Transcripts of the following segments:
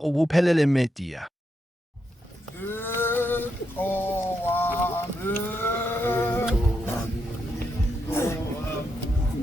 ubuphelele media.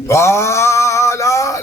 Balalami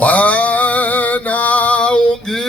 wana ungi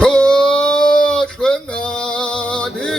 khohlwe ngani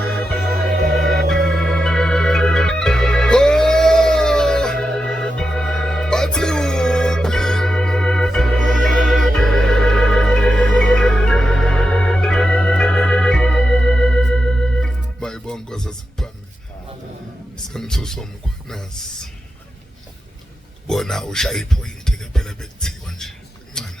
bona ushaya ipoint ke phela bekuthiwa nje ncane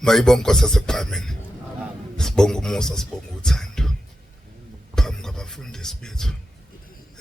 mayibonke kwasesephameni sibonga umusa sibonga uthando phambi kwabafundisi bethu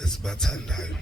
esibathandayo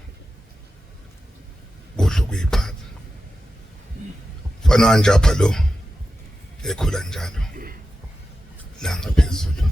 kuhle kuyiphatha fana nje apha lo ekhula njalo la ngaphezulu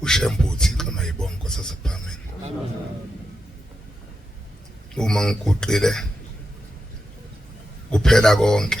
ushembuthi xa mayibonke kwasesephameni uma ngikuqile kuphela konke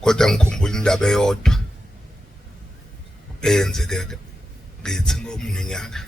kodwa ngikhumbula indaba eyodwa eyenzeke ngithi ngomunye unyaka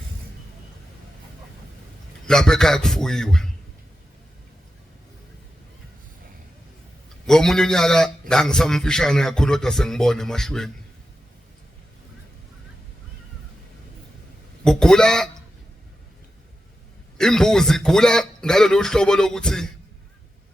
lapha ekhaya kufuyiwe ngomunye unyaka ngangisamfishane kakhulu kodwa sengibona emahlweni kugula imbuzi igula ngalolu hlobo lokuthi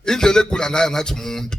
indlela egula ngayo ngathi umuntu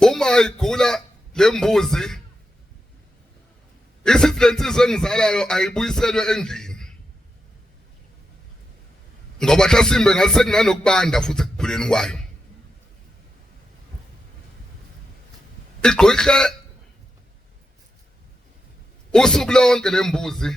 uma igula lembuzi isithi lensizwe engizalayo ayibuyiselwe endlini ngoba hlasimbe ngase kunanokubanda futhi ekukhuleni kwayo igqohle usuku lonke lembuzi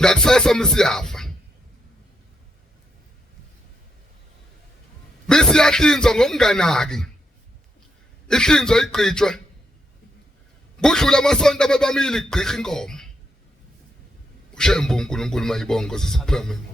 ngakusasa msiyafa bese yahlinzwa ngokunganaki ihlinzwa igqitshwe kudlula amasonto ababamile igqikha inkomo ushembu uNkulunkulu mayibonke sesiphemeni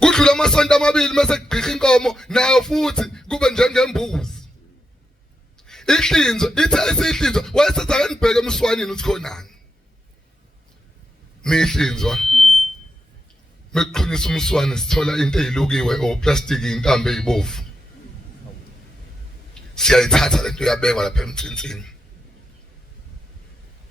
kudlula amasonto amabili mase igqikha inkomo nayo futhi kube njengembuzi ihlinzwa ithe isihlinzwa wayesetha kanibheke emswanini uthi khonani mihlinzwa mekuqinisa umswane sithola into ezilukiwe o plastic intambo ezibovu siyayithatha lento yabekwa lapha emcinsini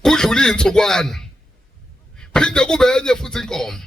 kudlula insukwana phinde kube enye futhi inkomo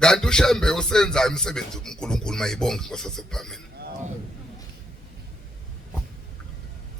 kanti uShembe usenza imisebenzi uNkulunkulu mayibonke kwasesephameni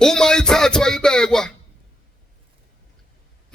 uma ithathwa ibekwa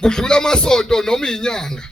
kudlula amasonto noma inyanga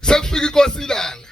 sekufika inkosi ilanga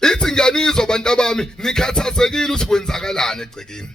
ithi ngiyanizwa abantu bami nikhathazekile ukuthi kwenzakalani egcekeni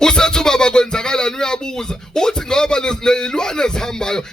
usethu baba kwenzakalani uyabuza uthi ngoba lezilwane ezihambayo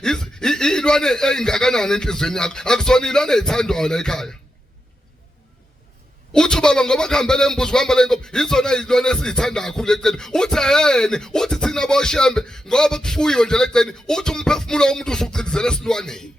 izilwane eingakanani enhlizweni yakho akusona ilwane ezithandwayo la ekhaya uthi baba ngoba kuhambele embuzi kuhamba lenkomo izona izilwane esizithanda kakhulu eceleni uthi yena uthi thina boshembe ngoba kufuyiwe nje eceleni uthi umphefumulo womuntu usucikizela esilwaneni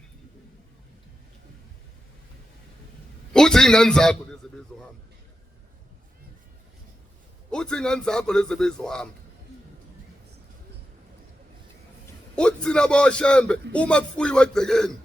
uthi ingane zakho lezi bezohamba uthi ingane zakho lezi bezohamba uthi thina boshembe uma kufuyiwe egcekeni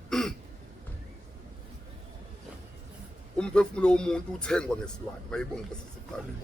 umphefumulo womuntu uthengwa ngesilwane mayibonge basesiqaleni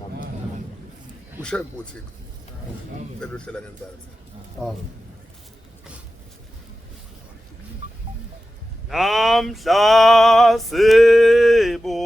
ushembe uthi cela uhlela ngenzathu namhla sebo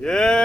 yela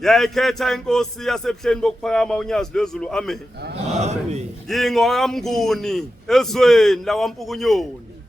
Yayikhetha inkosi yasebuhleni bokuphakama unyazi lwezulu amen. Amen. Ngingokamnguni ezweni lakwampukunyoni.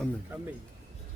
Amen. Amen.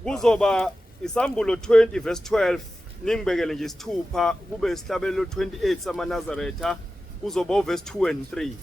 Kuzoba isambulo 20 verse 12 ningibekele nje isithupha kube isihlabelelo 28 samaNazaretha kuzoba verse 2 and 3.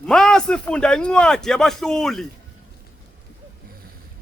Masifunda incwadi yabahluli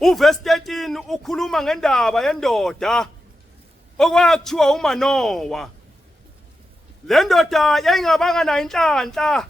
uverse 13 ukhuluma ngendaba yendoda okwakuthiwa uManowa. Le ndoda yayingabanga nayo inhlanhla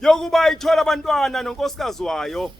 yokuba ithola abantwana nonkosikazi wayo.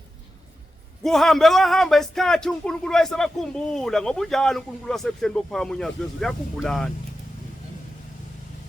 Kwahamba isikhathi uNkulunkulu wayesebakhumbula ngoba unjalo uNkulunkulu wasebuhleni bokuphakama unyazi lwezulu uyakhumbulana.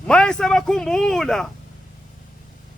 Mayesebakhumbula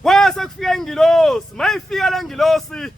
kwase kufika ingilosi, mayifika le ngilosi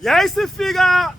yayisifika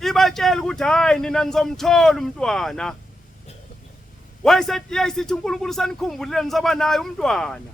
ibatshela ukuthi hayi nina nizomthola umntwana. Wayisithi uNkulunkulu sanikhumbulile nizoba naye umntwana.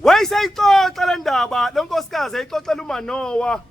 Wayisayixoxa le ndaba lenkosikazi ayixoxela uManowa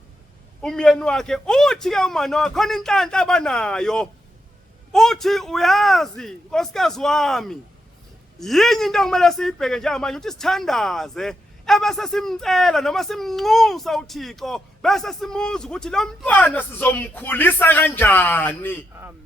umyeni wakhe uthi ke uManowa khona inhlanhla abanayo. Uthi uyazi nkosikazi wami yinye into okumele siyibheke njengamanje uthi sithandaze ebese simcela noma simnxusa uThixo bese simuza ukuthi lo mntwana sizomkhulisa kanjani. Amen.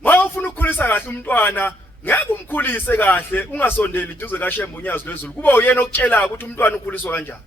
Mawufuna ukukhulisa kahle umntwana ngeke umkhulise kahle ungasondeli duze kaShembe unyazi lwezulu kuba uyena okutshela ukuthi umntwana ukhuliswa kanjani.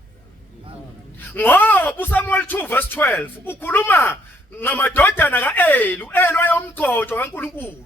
Ngoba uSamuel 2 verse 12 ukhuluma ngamadodana kaEli, uEli wayomgcotsho kaNkulunkulu.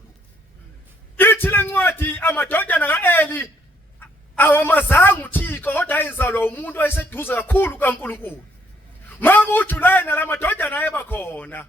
Ithi le ncwadi amadodana kaEli awamazanga uThixo kodwa ayizalwa umuntu owayeseduze kakhulu kaNkulunkulu. Makujulayini lamadodana ayeba khona.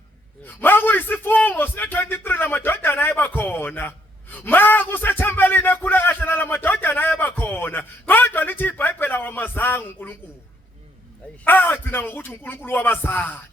Makuyisifungo sika-23 lamadodana ayeba khona. Makusethempelini ekhula kahle nalamadodana ayeba khona. Kodwa lithi iBhayibheli awamazanga uNkulunkulu. Agcina ngokuthi uNkulunkulu wabazali.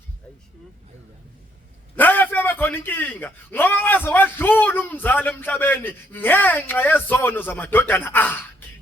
Naye afika bakhona inkinga ngoba waze wadlula umzali emhlabeni ngenxa yezono zamadodana akhe.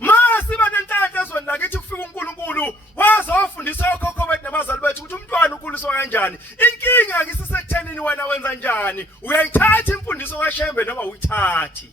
Masiba nenhlanhla ezweni lakithi kufika uNkulunkulu wazofundisa okhokho bethu nabazali bethu ukuthi umntwana ukhuliswa kanjani. Inkinga akisisekutheni wena wenza kanjani. Uyayithatha imfundiso kaShembe noma uyithathi.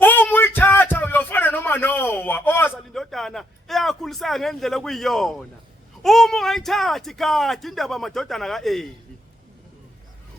Uma uyithatha uyofana noManowa owazala indodana amadodana eyakhulisa ngendlela kuyiyona. Uma ungayithathi kade indaba amadodana kaEli.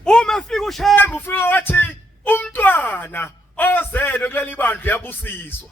Uma efika uShembe ufika wathi umntwana ozelwe kuleli bandla yabusiswa.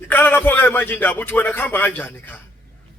Iqala lapho ke manje indaba uthi wena khamba kanjani ekhaya?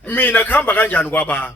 Mina khamba kanjani kwababa?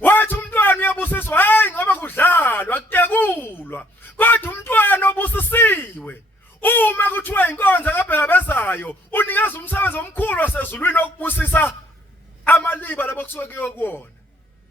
Wathi umntwana uyabusiswa hayi ngoba kudlalwa kutekulwa. Kodwa umntwana obusisiwe uma kuthiwa inkonzo kabhekabezayo unikeza umsebenzi omkhulu wasezulwini okubusisa amaliba labo kusuke kuyokuwona.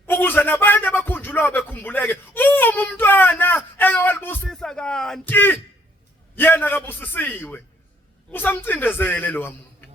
Ukuze nabantu abakhunjulwa bekhumbuleke uma umntwana ekewalibusisa kanti yena kabusisiwe usamcindezele lo muntu.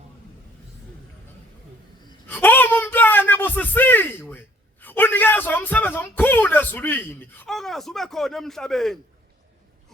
Uma umntwana ebusisiwe unikezwa umsebenzi omkhulu ezulwini ongaze ube khona emhlabeni.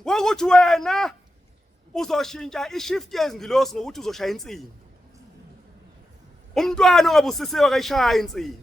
Wokuthi wena uzoshintsha ishift yezingilosi ngokuthi uzoshaya insimbi. Umntwana ongabusisiwe akayishaya insimbi.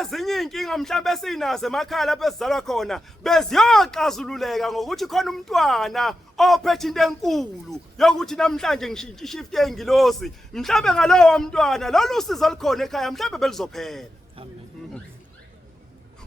Ezinye inkinga mhlawumbe sinazo emakhaya lapho esizalwa khona beziyoxazululeka ngokuthi khona umntwana ophethe into enkulu yokuthi namhlanje ngishintsha ishift yezingilosi. Mhlawumbe ngalowo mntwana lolu sizo likhona ekhaya mhlawumbe belizophela.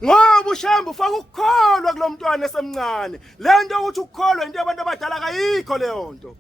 Ngoba uShembe ufaka ukukholwa kulo mntwana esemncane. Lento ukuthi ukukholwa into yabantu abadala kayikho leyo nto.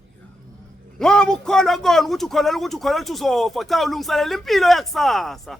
Ngoba ukukholwa kona ukuthi ukholelwa ukuthi uzofa cha ulungiselela impilo yakusasa.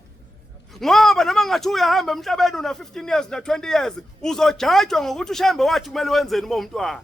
Ngoba noma ngathi uyahamba emhlabeni una 15 years na 20 years uzojajwa ngokuthi uShembe wathi kumele wenzeni uma umntwana.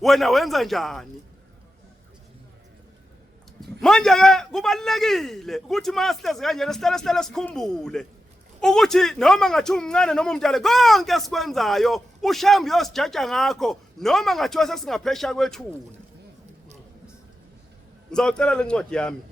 Wena wenza njani? Manje ke kubalekile ukuthi masihlezi kanjena sihlale sikhumbule ukuthi noma ngathi umncane noma umdala konke esikwenzayo uShembe uyosijaja ngakho noma ngathi sesingaphesha kwethuna. Ngizocela lencwadi yami.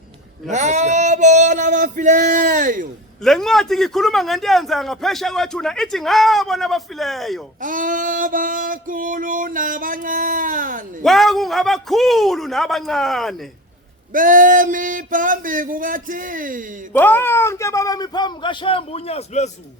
Ngabona abafileyo. Lencwadi ngikhuluma ngento eyenzeka ngaphesha kwethuna ithi ngabona abafileyo. Abakhulu nabancane. Kwakungabakhulu nabancane. Bemi phambi kukaThixo. Bonke babemi phambi kaShembe unyazi lwezulu.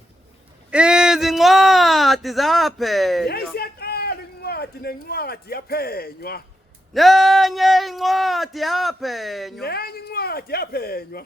Izincwadi zaphenywa. Yayisiyaqala incwadi nencwadi yaphenywa. Nenye incwadi yaphenywa. Nenye incwadi yaphenywa.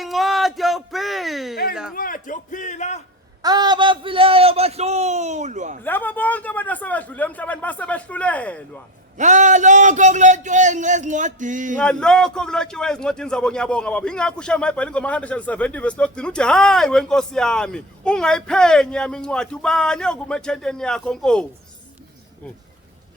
Incwadi yokuphila. Incwadi yokuphila. Abafileyo bahlulwa. Labo bonke abantu asebedlule emhlabeni basebehlulelwa. Ngalokho kulotshwe ezincwadini. Ngalokho kulotshiwe ezincwadini zabo ngiyabonga baba. Ingakho uShembe ayibhala ingoma 170 verse 13 uthi hayi wenkosi yami ungayiphenye yami incwadi ubani okumethenteni yakho Nkosi.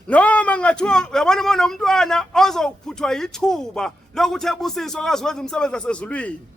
Noma ngathi uyabona bona umntwana ozophuthwa yithuba lokuthi ebusiswe akazi wenza umsebenzi wasezulwini.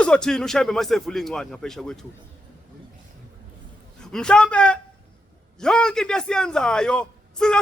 Uzothina uShembe masevula incwadi ngaphesha kwethuba. Mhlambe yonke into esiyenzayo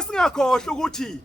singakhohlwa ukuthi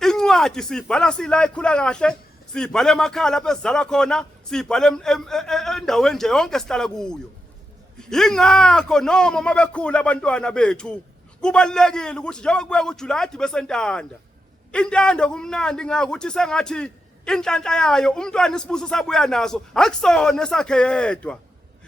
incwadi sibhala sila ekhula kahle, sibhala emakhaya lapho esizalwa khona, sibhala endaweni nje yonke sihlala kuyo. Ingakho noma mabekhula abantwana bethu kubalekile ukuthi njengoba kubuya kuJuly besentanda. Intando kumnandi ngakuthi sengathi inhlanhla yayo umntwana isibuso sabuya naso akusona esakhe yedwa.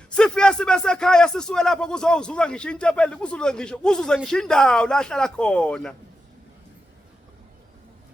Sifika sibe sekhaya sisuke lapho kuzozuza ngisho intempeli kuzuze ngisho indawo la hlala khona.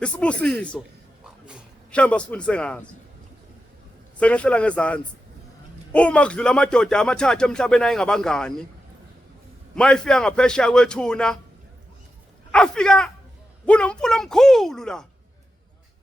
Isibusiso. Shamba sifundise ngazo. Sengehlela ngezansi. Uma kudlula amadoda amathathu emhlabeni ayengabangani. Mayifika ngaphesha kwethuna. Afika kunomfula omkhulu la.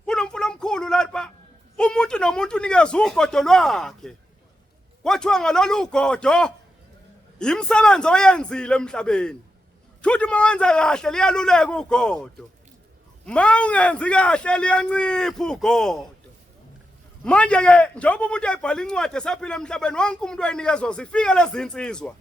Kunomfula omkhulu lapha. Umuntu nomuntu unikeza ugodo lwakhe. Kwathiwa ngalolu ugodo imsebenzi oyenzile emhlabeni. Futhi mawenza kahle liyaluleka ugodo. Ungenzi kahle liyancipha ugodo. Manje ke njengoba umuntu ayibhala incwadi esaphila emhlabeni wonke umuntu ayinikezwa zifika lezi insizwa.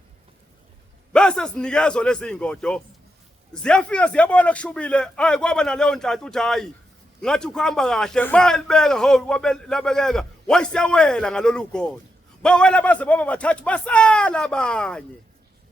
Bese sinikezwa lezi ingodo. Ziyafika ziyabona kushubile hayi kwaba naleyo nhlanhla uthi hayi ngathi ukuhamba kahle bayibeka ho kwabelabekeka wayisiyawela ngalolu ugodo. Bawela baze baba bathathu basala abanye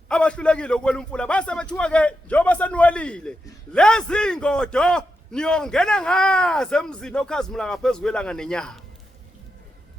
abahlulekile ukwela umfula base bethuka ke njengoba seniwelile lezi ingodo niyongena ngaze emzini okhazimula ngaphezulu kwelanga nenyanga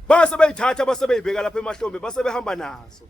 base beyithatha base beyibeka lapha emahlombe base behamba nazo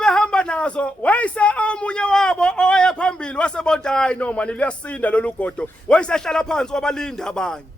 behamba nazo wayise omunye wabo oya phambili wasebonta hayi no mani liyasinda lolu godo wayesehlala phansi wabalinda abanye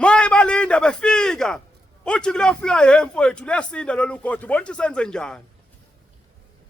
maye balinda befika uthi kulofika yemfowethu leyasinda lolugodo bonke senze njani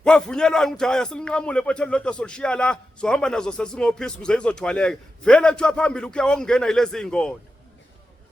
kwavunyelwana ukuthi haya silinqamule ephotheli lodwa solishiya la sohamba nazo sesingophisi kuze izothwaleka vele kuthiwa phambili ukuya wongena yilezi ingodo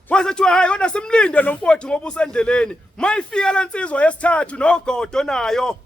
kwase kuthiwa hayi kodwa simlinde nomfowethu ngoba usendleleni mayifika lensizwa yesithathu nogodo nayo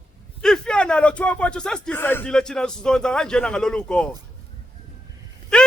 ifika nalo kuthiwa mfowethu sesidecidile thina sizonza kanjena ngalolu godo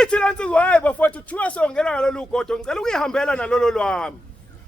ithi lensizwa hayi bafowethu kuthiwa siyongena ngalolu godo ngicela ukuyihambela nalolo lwami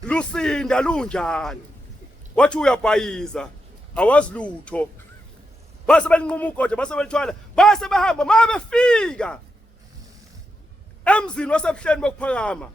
lusinda lunjani wathi uyabhayiza awazi lutho base belinquma ugodo base belithwala base behamba mabefika emzini wasebuhleni bokuphakama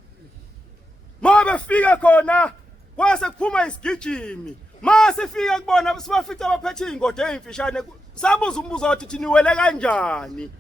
mabefika khona kwase kuphuma isigijimi masifika kubona sibafica abaphethe ingodo ezimfishane sabuza umbuzo wathi thini wele kanjani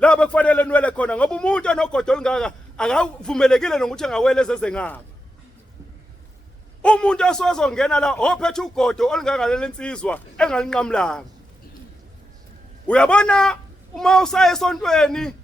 laba kufanele niwele khona ngoba umuntu onogodo olungaka akavumelekile nokuthi angawele ezeze ngapha umuntu osozongena la ophethe ugodo olungaka lensizwa engalinqamlanga uyabona uma usaya esontweni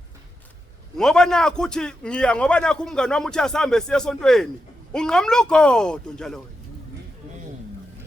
ngoba nakho uthi ngiya ngoba nakho umngane wami uthi asambe siye esontweni unqamla ugodo njalo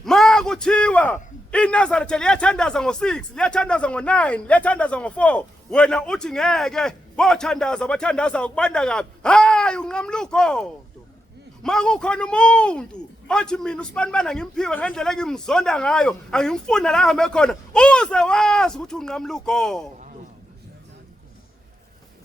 ma kuthiwa iNazareth liyathandaza ngo6 liyathandaza ngo9 liyathandaza ngo4 wena uthi ngeke bothandaza bathandaza ukubanda kabi hayi unqamla ugodo makukhona umuntu othi mina usibanibana ngimphiwe ngendlela engimzonda ngayo angimfuna la hambe khona uze wazi ukuthi unqamla ugodo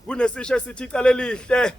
kunesisho esithi icala elihle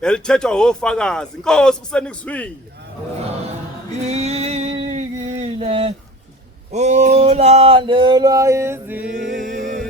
elithethwa ofakazi inkosi usenikuzwile Igile olandelwa izizwe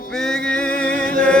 ufikile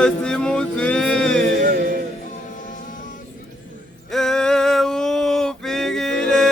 esimuzini ufikile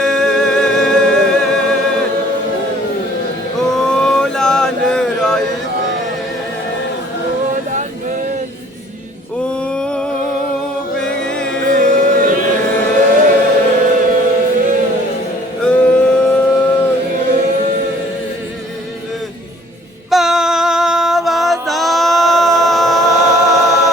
olandelwa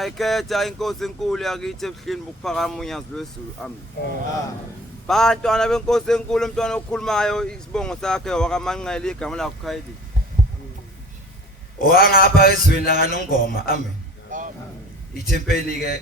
ngiyayikhetha inkosi enkulu yakithi ebuhleni bokuphakama unyazi lwezulu amen bantwana benkosi enkulu umntwana okhulumayo isibongo sakhe wakamanqele igama lakho khayeli owangapha ezweni la kaNongoma amen ithempeli ke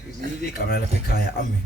igama lapha ekhaya amen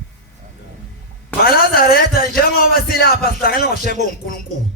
maNazaretha njengoba silapha sihlangana ngoshembe uNkulunkulu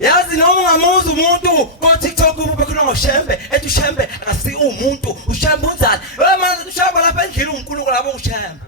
yazi noma ungamuza umuntu ko TikTok ubekhuluma ngoshembe ethi ushembe akasi umuntu ushembe unjani manje ushembe lapha endlini uNkulunkulu lapho ushembe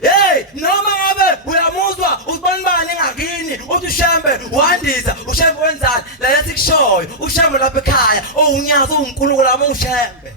hey noma ngabe uyamuzwa uzibanibani ngakini uthi ushembe uhandiza ushembe wenzani la yathi kushoyo ushembe lapha ekhaya unyazi uNkulunkulu lapho ushembe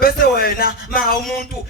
bese wena manga umuntu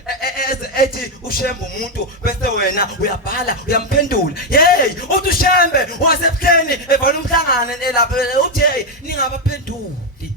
ethi ushembe umuntu bese wena uyabhala uyamphendula hey uthi ushembe wasebuhleni evala umhlangano lapha uthi hey ningabaphenduli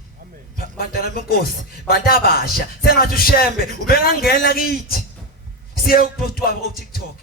bantwana benkosi bantu abasha sengathi ushembe ubengangena kithi siye ukupostwa ku TikTok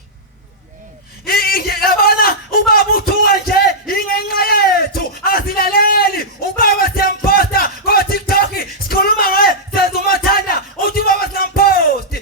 yabona ubaba uthuka nje ingenxa yethu asilaleli ubaba siyamposta ku TikTok sikhuluma ngaye sezumathanda uthi baba sinamposti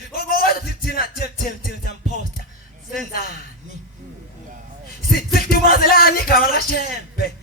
thina tamposta senzani sikhulumazelani igama lashembe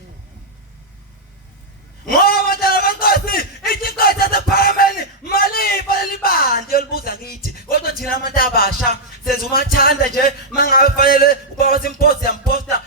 ngoba tala bankosi iTikTok asephakameni malipa libande olibuza kithi kodwa thina abantu abasha senza umathanda nje mangabe fanele ubaba simpost yamposta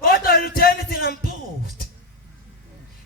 kodwa lutheni singampost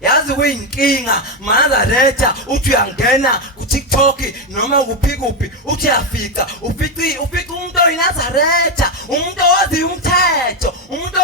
yazi yazi kuyinkinga Nazaretha uthi uyangena ku TikTok noma kuphi uthi uyafika ufica umuntu oyiNazaretha umuntu owazi umthetho umuntu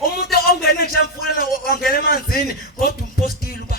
umuntu ongena emfuleni ongena emanzini kodwa umpostile uba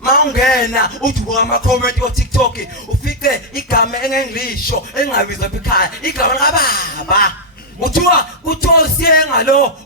mawungena uthi ama comment ku TikTok ufike igama engenglisho engabizwa ekhaya igama likababa kuthiwa siyenga lo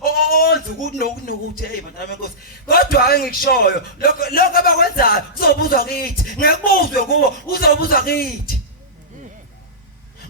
onze ukuthi nokuthi hey bantwana benkosi kodwa ake ngikushoyo lokho abakwenzayo kuzobuzwa kithi ngekubuzwe kubo kuzobuzwa kithi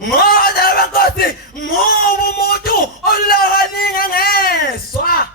ngoba benkosi ngoba umuntu olakaningi ngeswa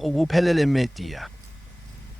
Ukuphelele media.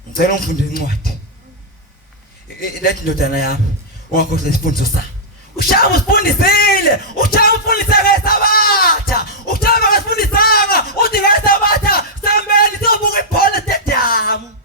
ngicela ngifunde incwadi lethi ndodana yami ungakhohlwa isifundiso sami ushaya usifundisile ushaya ufundise ngesabatha ushaya ngasifundisanga uthi ngesabatha sambeni sobuka ibhola stadium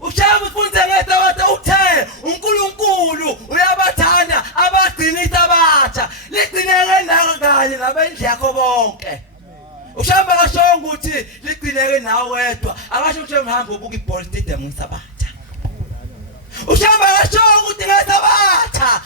ushaya ufundise ngesabatha uthe uNkulunkulu uyabathanda abagcina isabatha ligcineke nawe kanye nabendlu yakho bonke ushamba kashonga ukuthi ligcineke nawe wedwa akasho ukuthi ngihamba ubuka ibhola stadium ngesabatha ushamba kashonga ukuthi ngesabatha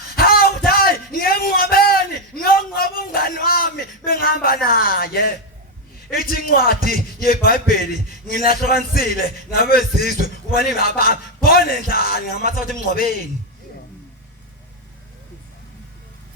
hayi ngiyengcwabeni ngiyongcwaba umngani wami bengihamba naye ithi incwadi yeBhayibheli ngilahlukanisile nabezizwe ubani ngapha bone njani ngamathathu emngcwabeni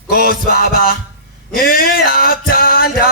Nkosi baba ngiyakuthanda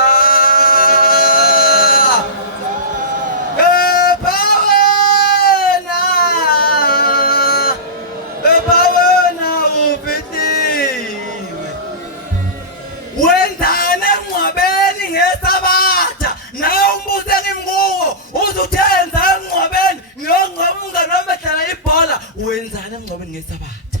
wenzane emngcwabeni ngesabatha nawe umbuze ngimkuwo uzuthenza emngcwabeni ngiyongcwaba umngane wami edlala ibhola wenzane emngcwabeni ngesabatha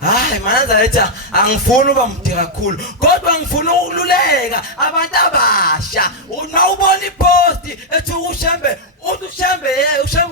hayi Nazaretha angifuni uba mde kakhulu kodwa ngifuna ukululeka abantu abasha unawubona ipost ethi ushembe ushembe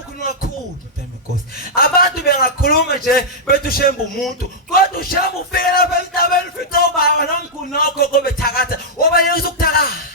ukhuluma kakhulu Nkosi abantu bengakhuluma nje bethi ushembe umuntu kodwa ushembe ufike lapha emhlabeni ufica ubaba nomkhunokho kobethakatha wabayeza ukuthakatha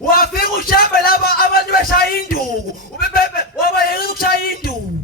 wafika ushembe lapha abantu beshaya induku ubebebe wabayeza ukushaya induku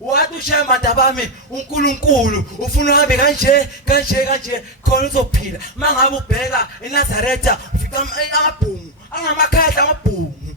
wathi ushembe ndabami uNkulunkulu ufuna uhambe kanje khona uzophila mangabe ubheka eNazaretha ufika amabhungu angamakhehla amabhungu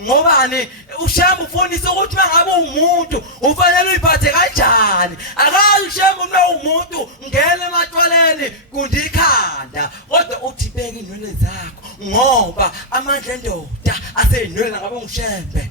ngobani ushembe ufundisa ukuthi mangabe umuntu ufanele uyiphathe kanjani akazi ushembe uma umuntu ngene ematwaleni kundikhanda kodwa uthi beka inwele zakho ngoba amandla endoda aseyinwele ngabe ngushembe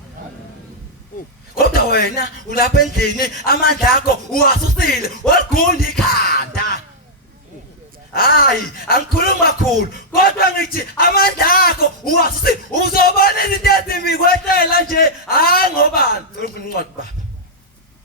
kodwa wena ulapha endlini amandla akho uwasusile waligunda ikhanda hayi angikhuluma kakhulu kodwa ngithi amandla akho uwasusile uzobona izinto ezimbi kwehlela nje ngobani ngifuna incwadi baba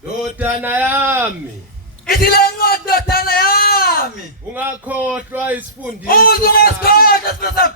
Ndodana yami ithi le ncwadi ndodana yami ungakhohlwa isifundiso ungasikhohlwa sisami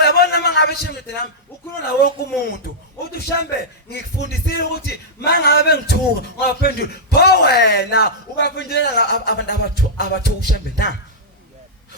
uyabona mangabe shembe nami ukhuluma na wonke umuntu uthi ushambe ngikufundisile ukuthi mangabe ngithuka ungaphendula pho wena ubafundela abantu abathu ushambe na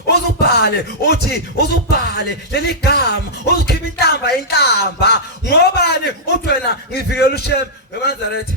uzubhale uthi uzubhale leli gama uzukhipha intamba ngobani uthi wena ngivikela ushembe weNazaretha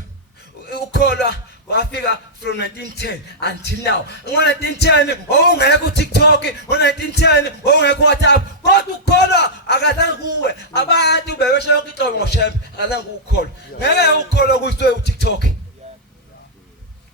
ukholwa wafika from 1910 until now ngo1910 ongekho TikTok ngo1910 ongekho WhatsApp kodwa ukholwa akazange kuwe abantu bebesho yonke ixobo ngoshembe akazange ukholwa ngeke ukholwa kuyiwe uTikTok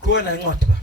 kuwena incwadi ba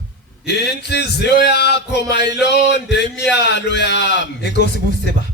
inhliziyo yakho mayilonde imiyalo yami inkosi busise baba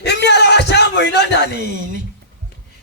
imiyalo kaShambo ilonda nini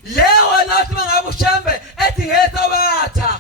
leyo nathi mangabe uShambe ethi ngesabatha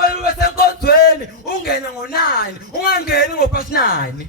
fanele ube senkonzweni ungene ngo9 ungangeni ngo9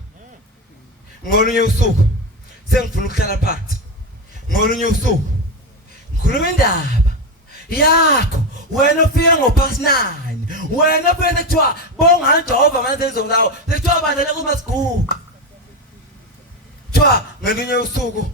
ngolunye usuku sengifuna ukuhlala phansi ngolunye usuku ngikhuluma indaba yakho wena ufike ngo9 wena ufike ethiwa bonga Jehova manje enzozawo ethiwa bandle kumasiguqa twa ngolunye usuku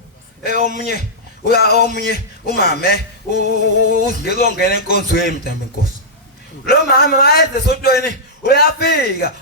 omunye umame uzingezongena enkonzweni mntamba enkosi lo mama wayeze esontweni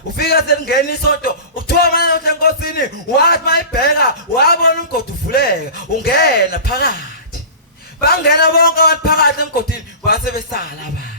ufika selingena isonto uthiwa manje enkosini wathi mayibheka wabona umgodi uvuleka ungena phakathi bangena bonke abantu phakathi emgodini wase besala abanye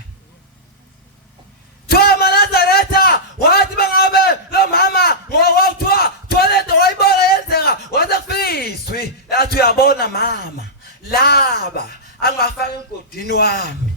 Thoma Nazaretha wathi bangabe lo mama ngokuthiwa toilet wayibona yenzeka waze kufiswi lathi uyabona mama laba angafaka emgodini wami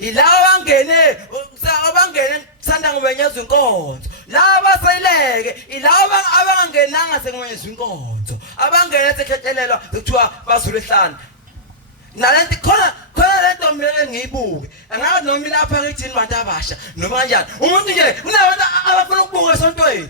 ilaba abangene sanda ngobenyezwa inkonzo laba sayileke ilaba abangenanga sengobenyezwa inkonzo abangene sekhetelelwa kuthiwa basule ehlane nalento khona lento mele ngiyibuke angazi noma mina lapha ngithini bantu abasha noma kanjani umuntu nje unabantu abafuna ukubuka esontweni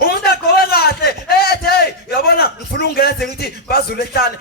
umuntu agqoke kahle hey uyabona ngifuna ungeze ngithi bazule ehlane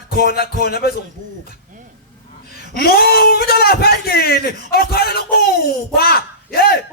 khona bezongibuka umuntu laphandlini okholela ukubukwa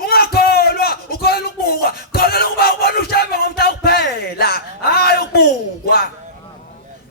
ungakholwa ukholela ukubukwa kholela ukuba ubona ushamba ngomntu kuphela hayi ukubukwa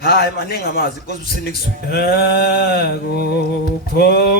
hayi maningi amazi inkosi usinikiswe kuphomeni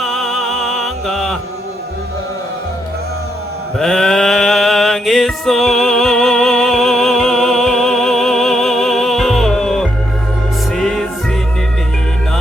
kwelanga bengiso sizini mina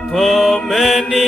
kuphomeni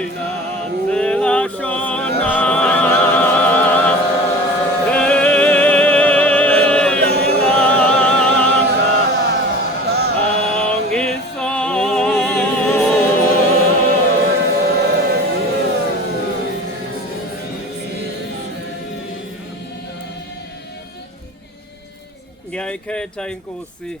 ngiyayikhetha inkosi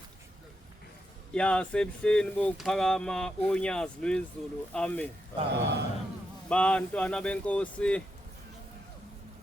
yasebuhleni bokuphakama unyazi lwezulu amen bantwana benkosi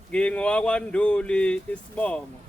ngingowakwaNduli isibongo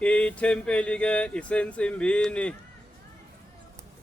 ithempeli ke isensimbini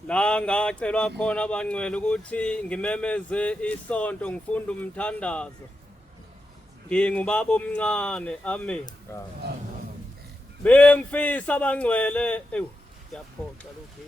la ngacelwa khona abangcwele ukuthi ngimemeze isonto ngifunda umthandazo ngingubaba omncane amen bengifisa abangcwele ngiyaphoxa lokho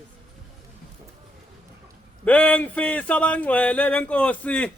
bengifisa abangcwele benkosi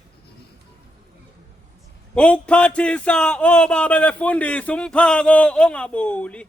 ukuphathisa obaba befundisa umphako ongaboli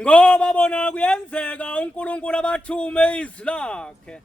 ngoba bona kuyenzeka uNkulunkulu abathume izwi lakhe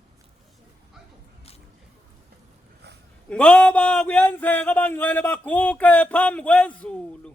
ngoba kuyenzeka abangcwele baguqe phambi kwezulu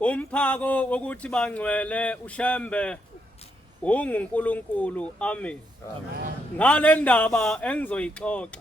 umphako wokuthi bangcwele ushembe unguNkulunkulu amen ngale ndaba engizoyixoxa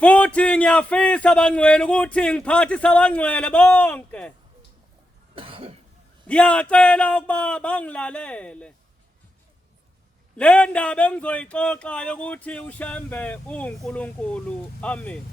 futhi ngiyafisa abangcwele ukuthi ngiphathise abangcwele bonke ngiyacela ukuba bangilalele le ndaba engizoyixoxa yokuthi ushembe unguNkulunkulu amen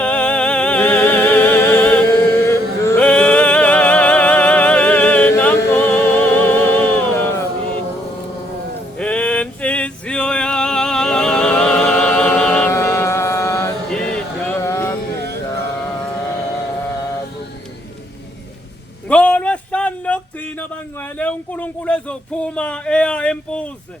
ngolwesihlanu lokugcina bangcwele uNkulunkulu ezophuma eya empuze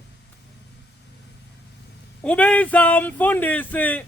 ubiza umfundisi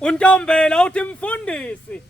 uNtombela uthi mfundisi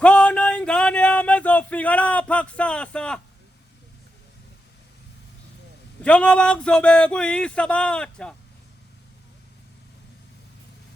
khona ingane yami ezofika lapha kusasa njengoba kuzobe kuyisabatha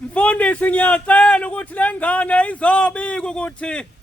mfundisi ngiyacela ukuthi lengane izobika ukuthi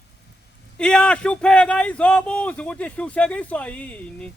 iyahlupheka izobuza ukuthi ihlushekiswa yini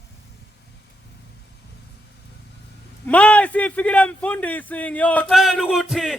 masifikile mfundisi ngiyocela ukuthi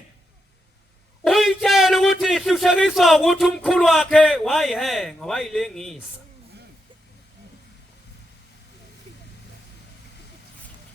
uyitshele ukuthi ihlushekiswa ukuthi umkhulu wakhe wayihenga wayilengisa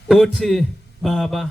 uthi baba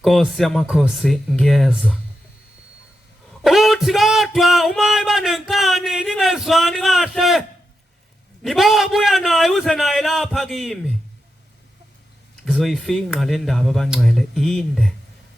Nkosi yamakhosi ngiyezwa uthi kodwa uma iba nenkani ningezwani kahle nibobuya naye uze naye lapha kimi ngizoyifinqa le ndaba abangcwele inde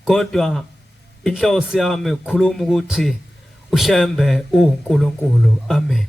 kodwa inhloso yami ukukhuluma ukuthi uShembe uNkulunkulu amen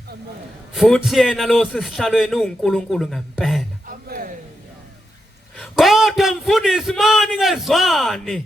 futhi yena lo sesihlalweni uNkulunkulu ngempela amen kodwa mfundisi mani ngezwani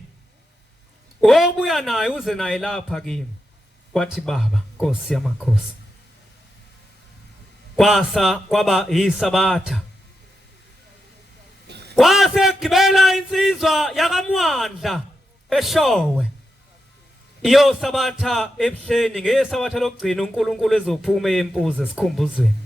obuya naye uze naye lapha kimi wathi baba Nkosi yamakhosi kwaba yisabatha kwase gibela insizwa yakaMwandla eShowe iyo sabatha ebuhleni ngesabatha lokugcina uNkulunkulu ezophuma empuze sikhumbuzweni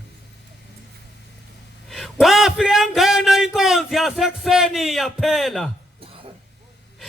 kwafike yangena inkonzi yasekuseni yaphela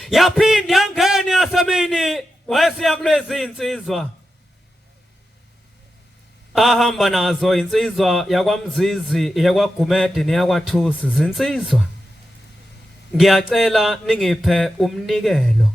yaphinde yangena yasemini wayesiya kulezi insizwa ahamba nazo insizwa yakwaMzizi yakwaGumede neyakwathusi zinsizwa ngiyacela ningiphe umnikelo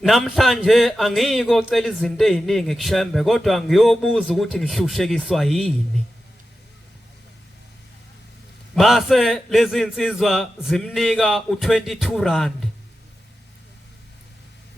namhlanje angiko cela izinto eziningi kuShembe kodwa ngiyobuza ukuthi ngihlushekiswa yini base lezi insizwa zimnika u22 rand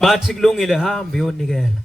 bathi kulungile hamba uyonikela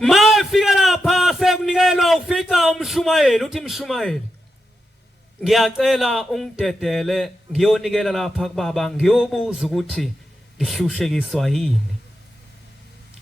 mafika lapha sekunikelwa ufica umshumayeli uthi mshumayeli ngiyacela ungidedele ngiyonikela lapha kubaba ngiyobuza ukuthi ngihlushekiswa yini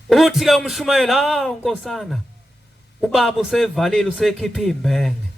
uthi ke umshumayeli unkosana ubaba usevalile usekhipha imbenge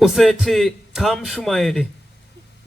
usethi cha mshumayeli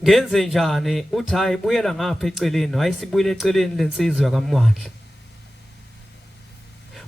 ngenze njani uthi hayi buyela ngapha eceleni wayesibuyile eceleni lensizwe yakaMwandla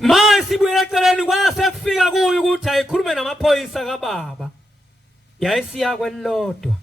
masibuyela eceleni kwase kufika kuyo ukuthi ayikhulume namaphoyisa kababa yayisiya kwelodwa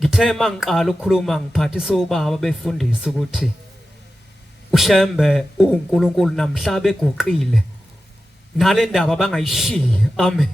ngithema ngiqala ukukhuluma ngiphathisa ubaba befundisa ukuthi uShembe uNkulunkulu namhlanje eguqile nale ndaba bangayishiyi amen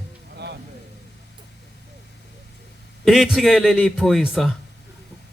ithi ke leli phoyisa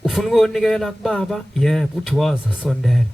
ufuna ukunikela kubaba yebo uthi waza sondela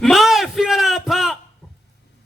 mafika lapha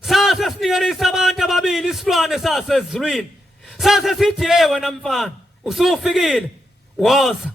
sase sinikelisa abantu ababili isilwane sasezulwini sase sithi wena mfana usufikile waza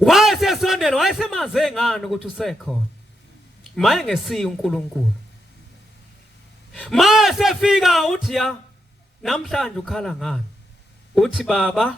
wayesesondela wayesemaze ngani ukuthi usekhona maye ngesiya uNkulunkulu masefika uthi ya namhlanje ukhala ngani uthi baba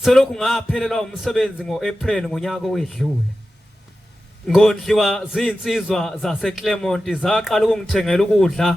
selokhu ngaphelelwa umsebenzi ngoApril ngonyaka owedlule ngondliwa zinsizwa zaseClermont zaqala ukungithengela ukudla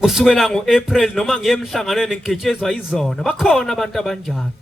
kusukela ngoApril noma ngiye emhlanganweni ngigitshezwa izona bakhona abantu abanjalo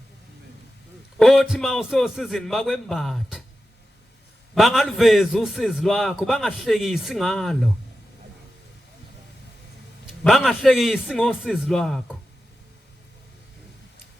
othi mawusosizini bakwembatha bangaliveza usizi lwakho bangahlekisi ngalo bangahlekisi ngosizi lwakho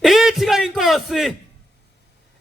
ithi ke inkosi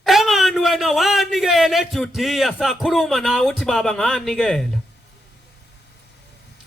engani wena wanikela eJudiya sakhuluma nawe uthi baba nganikela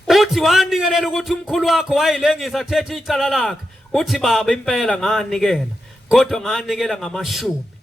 uthi wanikelela ukuthi umkhulu wakho wayilengisa thethe icala lakhe uthi baba impela nganikela kodwa nganikela ngamashumi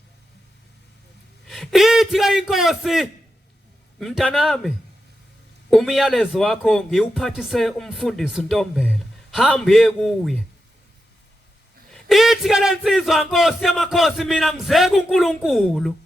ithi ke inkosi mntanami umyalezo wakho ngiwuphathise umfundisi uNtombela hamba uye kuye ithi ke lensizwa nkosi yamakhosi mina ngizeke uNkulunkulu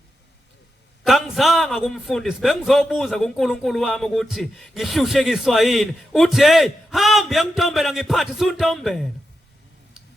kangizanga kumfundisi bengizobuza kuNkulunkulu wami ukuthi ngihlushekiswa yini uthi hey hamba uyantombela ngiphathise uNtombela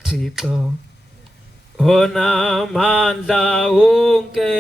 Thixo ona mandla wonke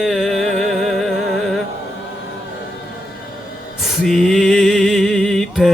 siphe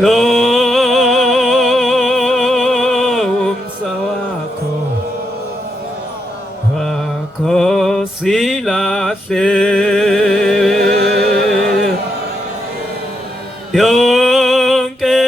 lo silahle yonke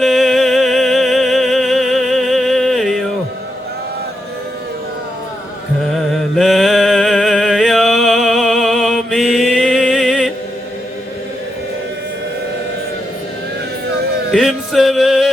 leyo keleyo mi imsebenzi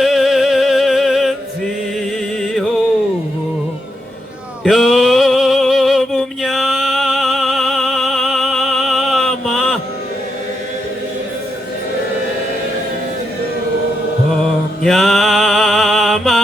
Yama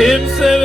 imsebenzi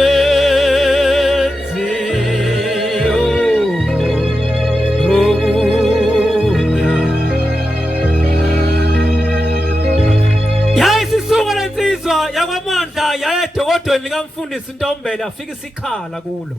yayisisuka lensizwa yakwamandla yayedokodweni likamfundisi uNtombela afika isikhala kulo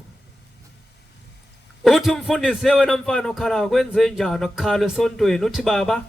uthi umfundisi wena mfana okhala kwenze njani ukukhala esontweni uthi baba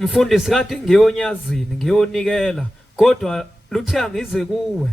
mfundisi kade ngiyonyazini ngiyonikela kodwa luthe angize kuwe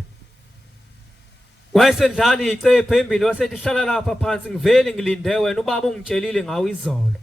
wayesendlala icephe embili wasethi hlala lapha phansi ngivele ngilinde wena ubaba ungitshelile ngawo izolo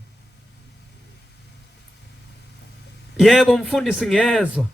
yebo mfundisi ngiyezwa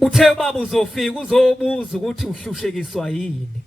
uthe ubaba uzofika uzobuza ukuthi uhlushekiswa yini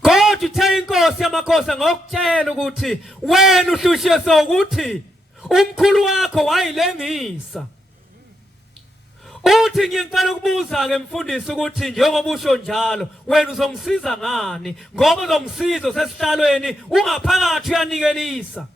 kodwa uthe inkosi yamakhosi ngokutshela ukuthi wena uhlushekiswa ukuthi umkhulu wakho wayilengisa uthi ngicela ukubuza ke mfundisi ukuthi njengoba usho njalo wena uzongisiza ngani ngoba uzongisiza sesihlalweni ungaphakathi uyanikelisa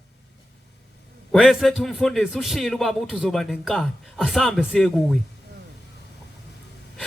wesethi umfundisi ushilo ubaba uthi uzoba nenkani asambe siye kuwe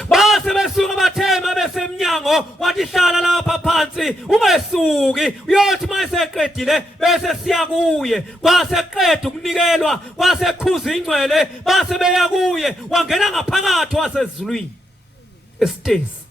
base besuka bathema besemnyango wathi hlala lapha phansi ungesuki uyothi mayiseqedile bese siya kuye kwaseqeda ukunikelwa kwasekhuza ingcwele base beya kuye wangena ngaphakathi wasezulwini esitezi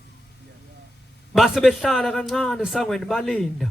base behlala kancane esangweni balinda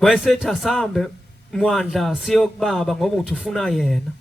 wayesethi asambe Mwandla siyokubaba ngoba uthi ufuna yena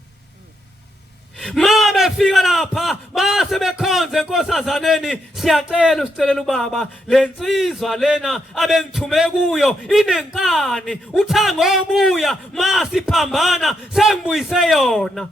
ma befika lapha base bekhonze enkosazaneni siyacela usicelela ubaba lensizwa lena abengithume kuyo inenkani uthanga obuya masiphambana sengibuyise yona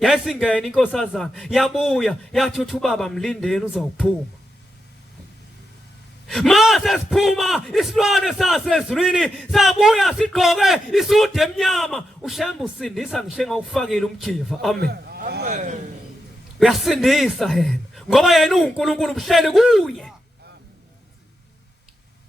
yayisingena inkosazana yabuya yathi uthi ubaba mlindeni uzawuphuma mase siphuma isilwane sasezulwini sabuya sigqoke isudu emnyama ushemba usindisa ngisho ngawufakile umjiva amen uyasindisa yena ngoba yena uNkulunkulu umhleli kuye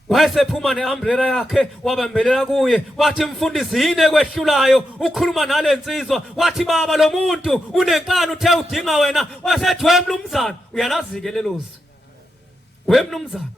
wayesephuma neumbrella yakhe wabambelela kuye wathi mfundisi yini ekwehlulayo ukhuluma nalensizwa wathi baba lo muntu unenkani uthe udinga wena wasethi wemlumzana uyalazike lelozwi wemlumzana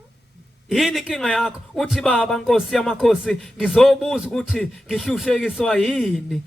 yini inkinga yakho uthi baba Nkosi yamakhosi ngizobuza ukuthi ngihlushekiswa yini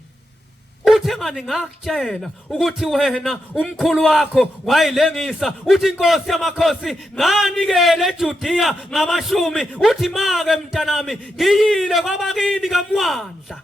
uthi ngani ngakutshela ukuthi wena umkhulu wakho wayilengisa uthi inkosi yamakhosi nganikele eJudiya ngamashumi uthi make mntanami ngiyile kwabakini kaMwandla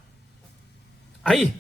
ayi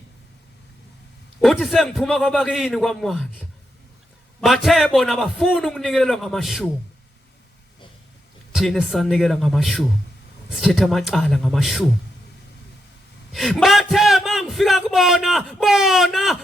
uthi sengiphuma kwabakini kwaMwandla bathe bona bafuna ukunikelwa ngamashumi thina sanikela ngamashumi sithethe amacala ngamashumi bathe mangifika kubona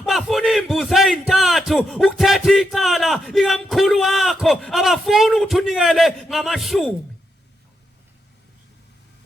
bafuna imbuzi ezintathu ukuthetha icala likamkhulu wakho abafuna ukuthi unikele ngamashumi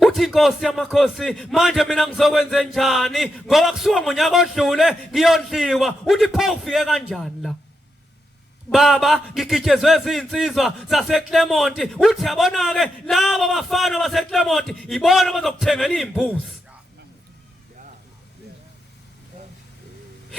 uthi inkosi yamakhosi manje mina ngizokwenza njani ngoba kusuka ngonyaka odlule ngiyondliwa uthi pha ufike kanjani la baba ngigitshezwe izinsizwa zaseClermont uthi yabona ke laba bafana baseClermont ibona bazokuthengela imbuzi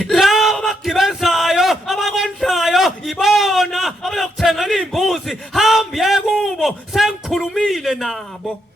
laba bagibezayo abakondlayo ibona abayokuthengela imbuzi hambe kubo sengikhulumile nabo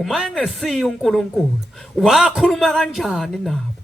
uma engesiyo uNkulunkulu wakhuluma kanjani nabo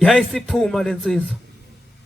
yayisiphuma lensizwa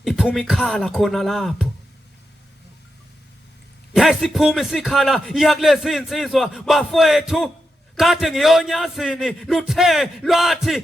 iphuma ikhala khona lapho yayisiphuma isikhala iya kulezi insizwa bafowethu kade ngiyonyazini luthe lwathi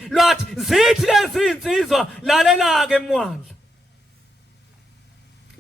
zithi lezi insizwa lalela ke eMwandla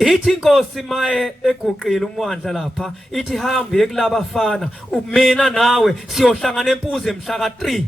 ithi inkosi maye eguqile uMwandla lapha ithi hambe kulabafana mina nawe siyohlangana empuze emhla ka3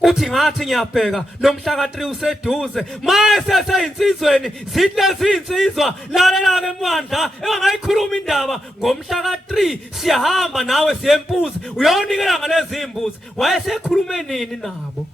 uthi ngathi ngiyabheka lo mhla ka3 useduze maye seseyinsizweni zithi lezi insizwa lalela ke eMwandla engayikhuluma indaba ngomhla ka3 siyahamba nawe siyempuze uyonikela ngalezi imbuzi wayesekhulume nini nabo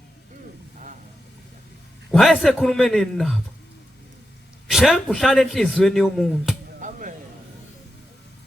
Shembu uhlala enhlizweni yomuntu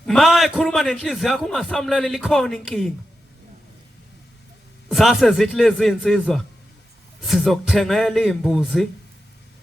maye khuluma nenhliziyo yakho ungasamlalela ikhona inkinga zase zithi lezi insizwa sizokuthengela imbuzi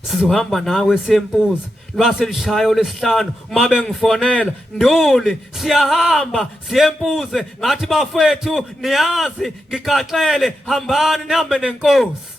sizohamba nawe siyempuze lwase lishayo lesihlanu uma bengifonela nduli siyahamba siyempuze ngathi bafowethu niyazi ngigaxele hambani nihambe nenkosi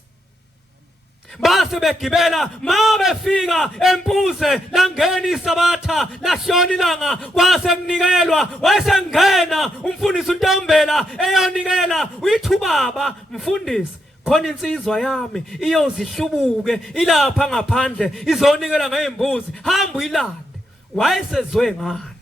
base begibela mabefika empuze langena isabatha lashona ilanga kwase kunikelwa wayesengena umfundisi uNtombela eyonikela uyithi ubaba mfundisi khona insizwa yami iyozihlubuke ilapha ngaphandle izonikela ngeimbuzi hamba uyilande wayesezwe ngani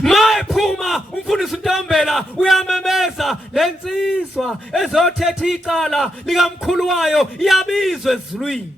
mayiphuma umfundisi uNtombela uyamemeza lensizwa ezothetha icala likamkhulu wayo iyabizwe ezulwini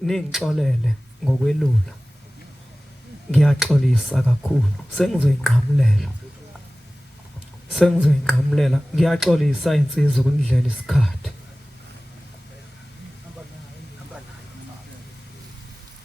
ningixolele ngokwelula ngiyaxolisa kakhulu sengizoyinqamulela ngiyaxolisa insizwa ukundlela isikhathi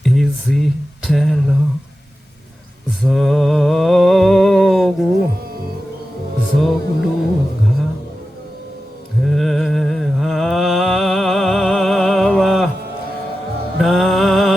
izithelo zokulunga hava nazo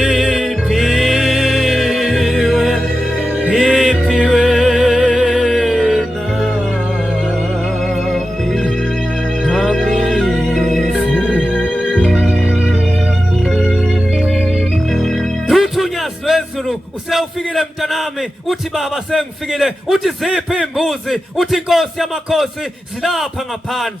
usewufikile mntanami uthi baba sengifikile uthi ziphi imbuzi uthi inkosi yamakhosi zilapha ngaphandle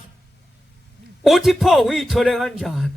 uthi pho uyithole kanjani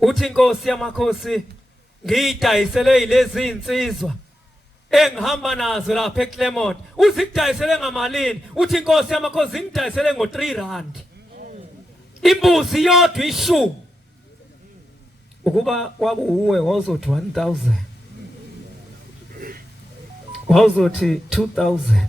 uthi inkosi yamakhosi ngiyidayisele lezi insizwa engihamba nazo lapha eClermont uzikudayisele ngamalini uthi inkosi yamakhosi ngidayisele ngo3 rand imbuzi yodwa ishumi ukuba kwakuuwe wazothi 1000 wazothi 2000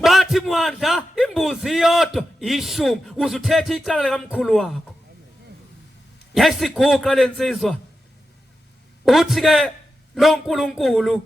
bathi Mwandla imbuzi yodwa 10 uzuthetha icala likamkhulu wakho yayisiguqa lensizwa uthi ke lo nkulunkulu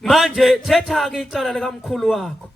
manje thetha ke icala likamkhulu wakho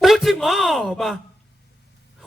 uthi ngoba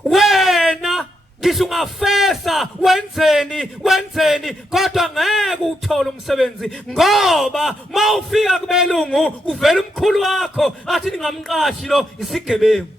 wena ngisho ungafesa wenzeni kodwa ngeke uthole umsebenzi ngoba mawufika kubelungu kuvela umkhulu wakho athi ningamqashi lo isigebengu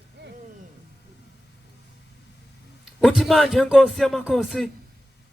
uthi manje inkosi yamakhosi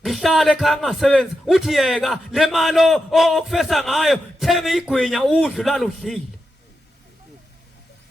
ngihlale ekhaya ngasebenzi uthi yeka le mali okufesa ngayo thenga igwinya udlu laludlile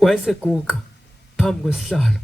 wayeseguqa phambi kwesihlalo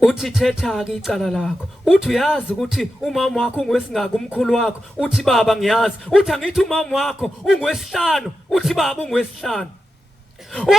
uthi thetha ke icala lakho uthi uyazi ukuthi umama wakho ungwesingaka umkhulu wakho uthi baba ngiyazi uthi angithi umama wakho ungwesihlanu uthi baba ungwesihlanu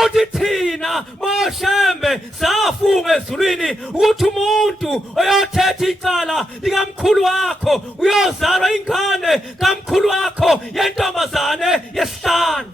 uthi thina boshembe safunga ezulwini ukuthi umuntu oyothetha icala likamkhulu wakho uyozalwa ingane kamkhulu wakho yentombazane yesihlanu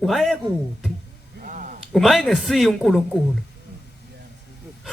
wayekuphi umayengesiye uNkulunkulu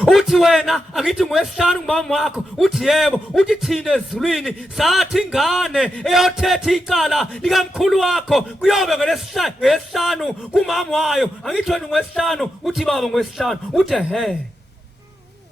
uthi wena akithi ngwesihlanu ngumama wakho uthi yebo uthi thina ezulwini sathi ingane eyothetha icala likamkhulu wakho kuyobe ngesihlanu kumama wayo angithi wena ngwesihlanu uthi baba ngwesihlanu uthi he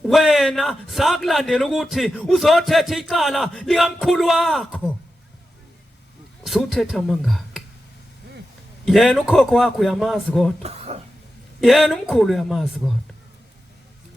wena sakulandela ukuthi uzothetha icala likamkhulu wakho usuthetha mangaki yena ukhokho wakho uyamazi kodwa yena umkhulu uyamazi kodwa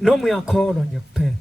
noma uyakholwa nje kuphela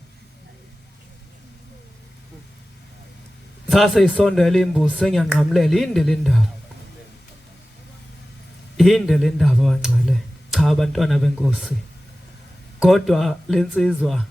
sase isondela imbuzi sengiyanqamulela inde le ndaba wancale cha abantwana benkosi kodwa lensizwa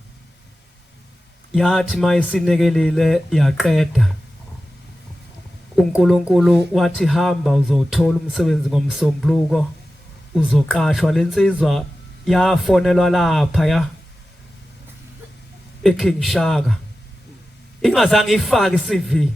yathi mayisinekelile yaqeda uNkulunkulu wathi hamba uzothola umsebenzi ngomsombuluko uzoqashwa lensizwa yafonelwa lapha eKing Shaka ingazange ifake iCV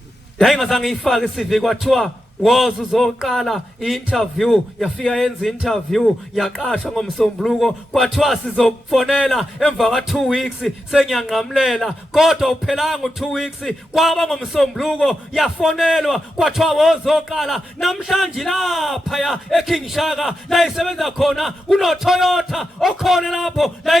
yayingazange ifake iCV kwathiwa woza uzoqala interview yafika yenza interview yaqashwa ngomsombuluko kwathiwa sizokufonela emva ka2 weeks sengiyanqamulela kodwa uphelanga u2 weeks kwaba ngomsombuluko yafonelwa kwathiwa wozoqala namhlanje lapha eKing Shaka la isebenza khona kuno Toyota okhona lapho la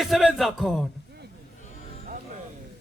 isebenza khona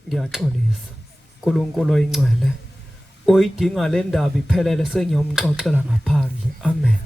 ngiyaxolisa uNkulunkulu oyingcwele oyidinga le ndaba iphelele sengiyomxoxela ngaphandle amen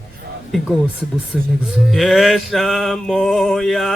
inkosi busene kuzona yehla moya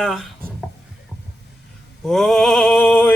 Oh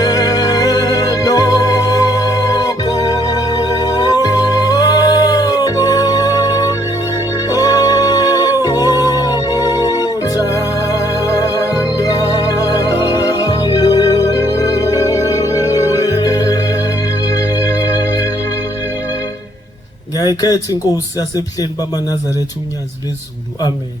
Ngiyayikhetha inkosi yasebuhleni bamaNazaretha unyazi lwezulu. Amen.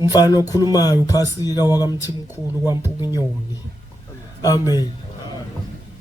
Umfana okhulumayo uphasika wakamthimkhulu kwaMpukunyoni. Amen.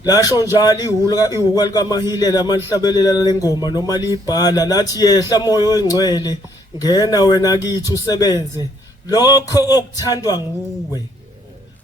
Lasho njalo ihuka likaMahile lamanhlabelela lengoma noma libhala lathi yehla moyo oyingcwele ngena wena kithi usebenze lokho okuthandwa nguwe.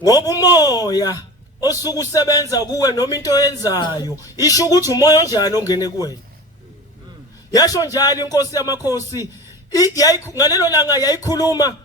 Ngoba umoya osuku usebenza kuwe noma into oyenzayo isho ukuthi umoya onjani ongene kuwena. Yasho njalo inkosi yamakhosi ngalelo langa yayikhuluma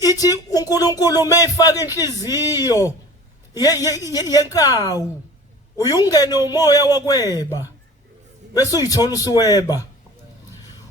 ithi uNkulunkulu mayifaka inhliziyo yenkawu uyungene umoya wokweba bese uyithola usuweba.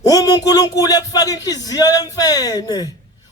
Uma uNkulunkulu ekufaka inhliziyo yemfene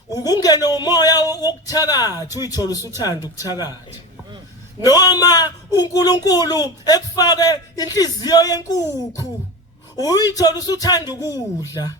ukungena umoya wokuthakatha uyithola usuthanda ukuthakatha. Noma uNkulunkulu ekufake inhliziyo yenkukhu uyithola usuthanda ukudla.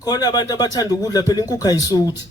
Khona abantu abathanda ukudla phela inkukhu ayisuthi.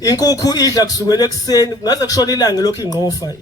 Inkukhu idla kusukela ekseni ngaze kushona ilanga lokho ingqofa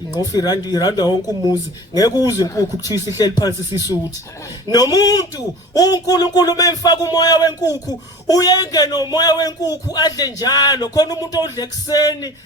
iranda wonke umuzi ngeke uzwe inkukhu kuthiwa isihleli phansi sisuthi. Nomuntu uNkulunkulu memfaka umoya wenkukhu uyengena umoya wenkukhu adle njalo khona umuntu odla ekseni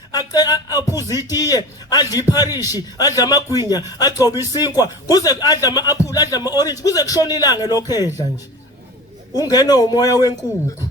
aphuza itiye adla ipharishi adla amagwinya agcoba isinkwa kuze adla ama-apple adla ama-orange kuze kushona ilanga lokho edla nje ungena umoya wenkukhu.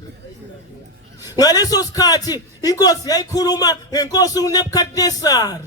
Ngaleso sikhathi inkosi yayikhuluma ngenkosi uNebukadnesari.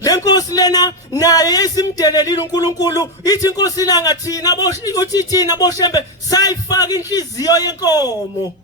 Le nkosi lena naye yayisimdelelile uNkulunkulu ithi inkosi langa thina boshembe sayifaka inhliziyo yenkomo.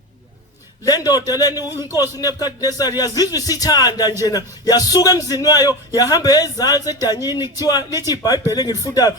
Le ndoda lena inkosi uNebukadnesari yazizwa isithanda njena yasuka emzini wayo yahamba ezantsi edanyini kuthiwa lithi iBhayibheli engilifundayo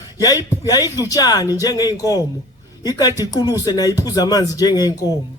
yayidlutshani njengeinkomo ikade iquluse nayo iphuza amanzi njengeinkomo.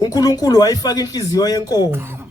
uNkulunkulu wayifaka inhliziyo yenkomo.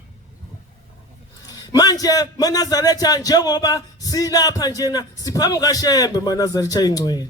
Manje maNazaretha njengoba silapha njena siphamu kaShembe maNazaretha ingcwele.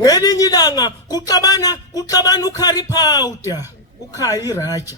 Ngelinye ilanga kuxabana uKharipawuda uKhayi Raja.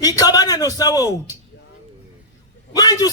Ixabana noSawoti. Manje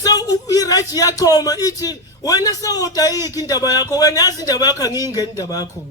iRaja yachoma ithi wena Sawoti ayikho indaba yakho wena yazi indaba yakho angiyingeni indaba yakho.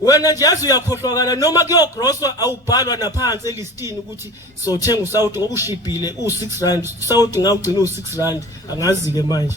Wena nje yazi uyakhohlwakala noma kuyogrosswa awubhalwa naphansi elistini ukuthi sothenga uSawoti ngoba ushibhile u6 uSawoti ngawugcina u6 angazi ke manje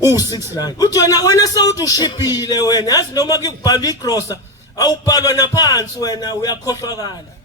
u6 uthi wena Sawoti ushibhile wena yazi noma kuyokubhalwa igrossa awubhalwa naphansi wena uyakhohlwakala.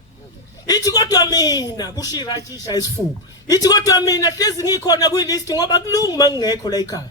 Ithi kodwa mina kushirajisha isifuba ithi kodwa mina hlezi ngikhona kuyilist ngoba kulungu mangekho la ekhaya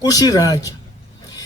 kushiraja.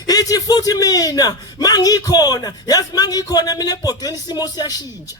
Ithi futhi mina mangikhona yazi mangikhona mina ebhodweni isimo siyashintsha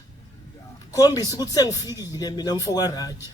khombisa ukuthi sengifikile mina mfoka Raja.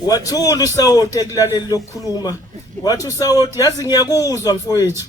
Wathula uSawoti ekulaleli lokukhuluma wathi uSawoti yazi ngiyakuzwa mfowethu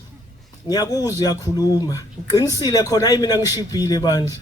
ngiyakuzwa uyakhuluma uqinisile khona hayi mina ngishibhile bandla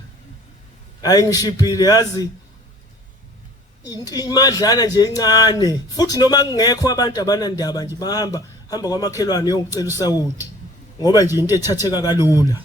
hayi ngishibhile yazi imadlana nje encane futhi noma ngekho abantu abanandaba nje hamba kwamakhelwane yongicela uSawoti ngoba nje into ethatheka kalula.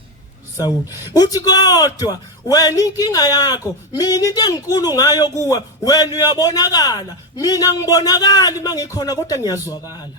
Sawoti uthi kodwa wena inkinga yakho mina into enkulu ngayo kuwe wena uyabonakala mina ngibonakala mangikhona kodwa ngiyazwakala.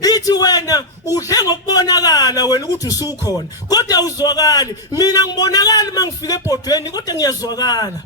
Ithi wena udle ngokubonakala wena ukuthi usukhona kodwa uzwakali mina ngibonakala mangifika ebhodweni kodwa ngiyazwakala.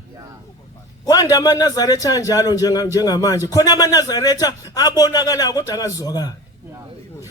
Kwanda amaNazaretha njalo njengamanje khona amaNazaretha abonakala kodwa akazwakala.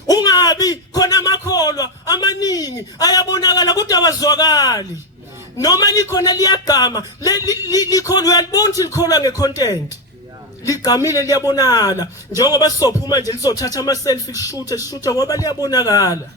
Ungabi khona amakholwa amaningi ayabonakala kodwa abazwakali. Noma likhona liyagama likholwa uyalibona ukuthi likholwa ngecontent. Ligamile liyabonakala njengoba sizophuma nje lizothatha ama selfie lishuthe ngoba liyabonakala.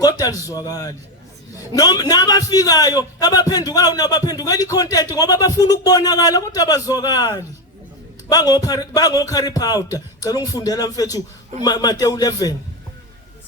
Kodwa lizwakali. Nabafikayo abaphendukayo nabaphendukela icontent ngoba bafuna ukubonakala kodwa abazwakali. Bangokharipawuda cela ungifundela mfethu Mateyu 11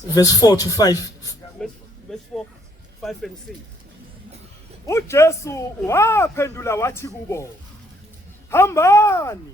verse 4 to 5 verse 4 5 and 6. uJesu waphendula wathi kubo hambani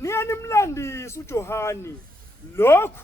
niyanimlandisa uJohani lokhu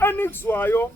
anikuzwayo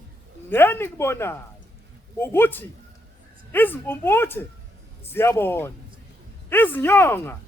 nenikubonayo ukuthi izimpumputhe ziyabona izinyonga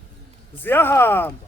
ziyahamba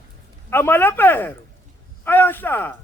amalepero ayahlanza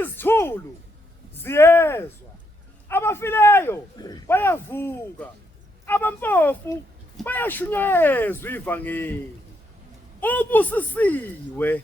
izithulu ziyezwa abafileyo bayavuka, abampofu bayashunyayezwa ivangeli. Ubusisiwe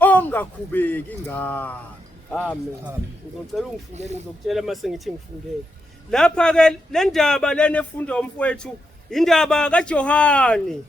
ongakhubeki ngalo. Amen. Ngizocela ungifundele, ngizokutshela mase ngithi ngifundele. Lapha ke le ndaba lena efundwa umfowethu indaba kaJohane.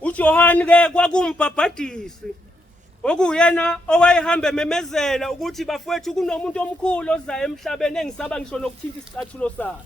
uJohane ke kwakumbhabhadisi okuyena owayehamba memezela ukuthi bafowethu kunomuntu omkhulu ozayo emhlabeni engisaba ngisho nokuthinta isicathulo sakhe.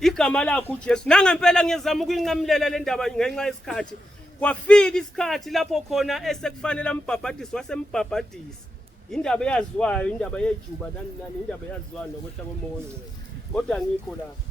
Igama lakhe uJesu. Nangempela ngiyazama ukuyinqamulela le ndaba ngenxa yesikhathi. Kwafika isikhathi lapho khona esekufanele ambhabhadisi wasembhabhadisa. Indaba eyaziwayo, indaba yejuba nani, indaba eyaziwayo nokwehla komoya ongcwele. Kodwa ngikho lapha.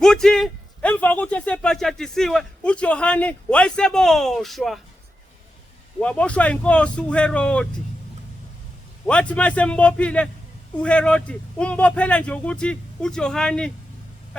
Kuthi emva kokuthi esebhajadisiwe uJohane wayeseboshwa. Waboshwa inkosi uHerodi. Wathi mayesembophile uHerodi umbophela nje ukuthi uJohane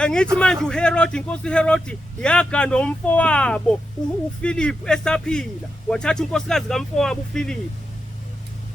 ngithi manje uHerodi inkosi uHerodi yagana umfowabo uPhilip esaphila. Wathatha unkosikazi kamfowabo uPhilip.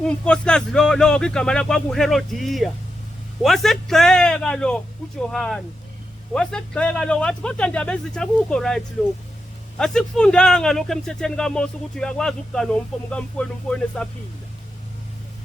Unkosikazi lo igama lakhe kwakuHerodiya. Wasegxeka lo uJohane. Wasegxeka lo wathi kodwa ndaba ezitha kukho right lokho. Asikufundanga lokho emthethweni kaMose ukuthi uyakwazi ukugana umfowenu esaphila.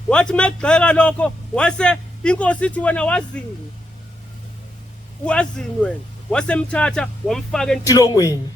Wathi megxeka lokho wase inkosi ithi wena wazini. Wazini wena. Wasemthatha wamfaka entilongweni.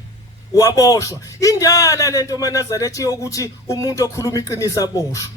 Waboshwa. Indala lento maNazaretha ukuthi umuntu okhuluma iqiniso aboshwa.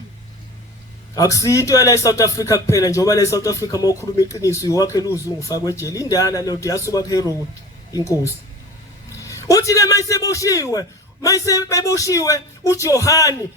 Akusinto la eSouth Africa kuphela njengoba la eSouth Africa mawukhuluma iqiniso uwakhe luzungu ufakwe ejele. Indala leyo yasuka kuHerodi inkosi. Uthi ke mayiseboshiwe uJohane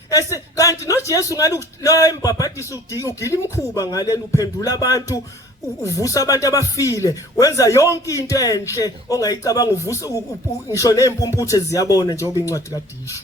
kanti noJesu ngalo lo embhabhadisa ugila imkhuba ngalena uphendula abantu uvusa abantu abafile wenza yonke into enhle ongayicabanga uvusa ngisho nezimpumputhe ziyabona njengoba incwadi kaDisho.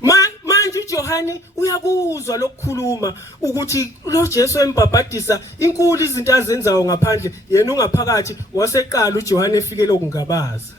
Manje uJohane uyakuzwa lokukhuluma ukuthi lo Jesu embhabhadisa inkulu izinto azenzayo ngaphandle yena ungaphakathi waseqala uJohane efike lokungabaza.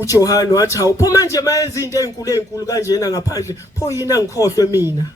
uJohane wathi hawu pho manje mayenza into ezinkulu kanjena ngaphandle pho yini angikhohlwe mina.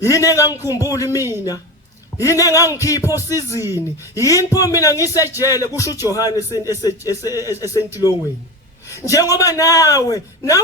Yini engangikhumbuli mina. Yini engangikhipha osizini. Yini pho mina ngisejele kusho uJohane esentilongweni. Njengoba nawe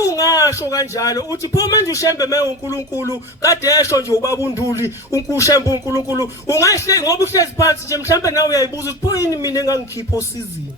ungasho kanjalo uthi pho manje ushembe uNkulunkulu kade esho nje ubaba uNduli unkushembe uNkulunkulu ungahle ngoba uhlezi phansi nje mhlambe nawe uyayibuza ukuthi pho yini mina engangikhipha osizini.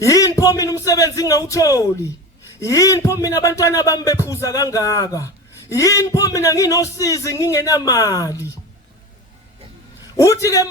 Yini pho mina umsebenzi ngawutholi. Yini pho mina abantwana bami bephuza kangaka. Yini pho mina nginosizi ngingenamali. Uthi ke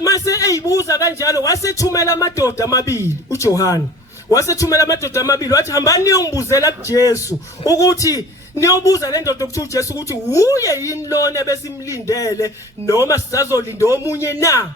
mase eyibuza kanjalo wasethumela amadoda amabili uJohane. Wasethumela amadoda amabili wathi hambani niyongibuzela kuJesu ukuthi niyobuza le ndoda ukuthi uJesu ukuthi uye yini lona besimlindele noma sisazolinda omunye na.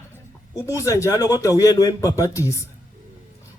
Ubuza njalo kodwa uyena wembhabhadisa.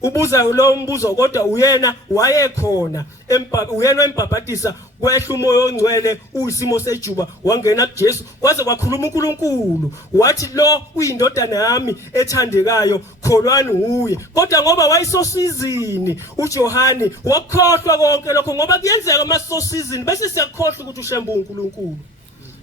Ubuza lo mbuzo kodwa uyena wayekhona uyena wembhabhadisa kwehla umoya ongcwele uyisimo sejuba wangena kuJesu kwaze kwakhuluma uNkulunkulu wathi lo uyindodana yami ethandekayo kholwani uye. Kodwa ngoba wayisosizini uJohane wakhohlwa konke lokho ngoba kuyenzeka masosizini bese siyakhohlwa ukuthi ushembe uNkulunkulu.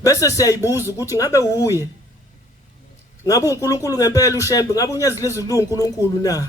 Bese siyayibuza ukuthi ngabe uye. Ngabe uNkulunkulu ngempela ushembe ngabe unyazilezi uNkulunkulu na.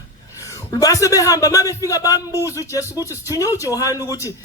Base behamba mabefika bambuza uJesu ukuthi sithunywe uJohane ukuthi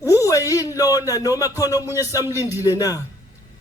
uwe yini lona noma khona omunye samlindile na.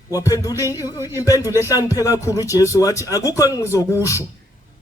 Waphendula impendulo ehlanipheke kakhulu uJesu wathi akukho engizokusho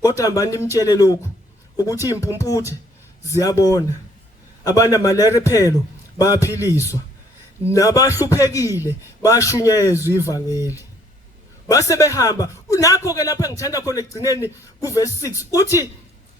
kodwa hambani nimtshele lokho ukuthi impumputhe ziyabona abana malaria phelo bayaphiliswa nabahluphekile bayashunyezwa ivangeli. Base behamba nakho ke lapha ngithanda khona egcineni kuverse 6 uthi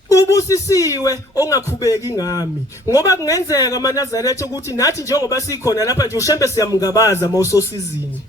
ubusisiwe ongakhubeki ngami ngoba kungenzeka maNazaretha ukuthi nathi njengoba sikhona lapha nje ushembe siyamngabaza mawusosizini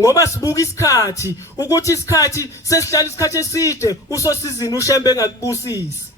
ngoba sibuka isikhathi ukuthi isikhathi sesihlala isikhathi eside usosizini ushembe engakubusisi.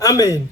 Amen.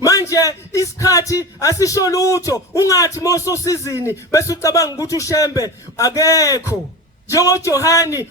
Manje isikhathi asisho lutho ungathi mawusosizini bese ucabanga ukuthi ushembe akekho. njengoJohane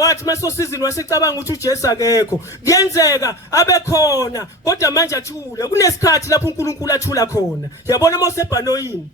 wathi masosizini wasecabanga ukuthi uJesu akekho kuyenzeka abekhona kodwa manje athule kunesikhathi lapho uNkulunkulu athula khona. Yabona mawusebhanoyini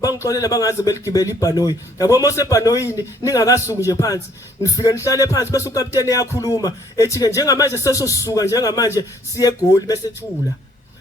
bangixolela bangaze beligibela ibhanoyi yabo mose ebhanoyini ningakasuki nje phansi nifike nihlale phansi bese ukapteni eyakhuluma ethi ke njengamanje sesosisuka njengamanje siye egoli bese thula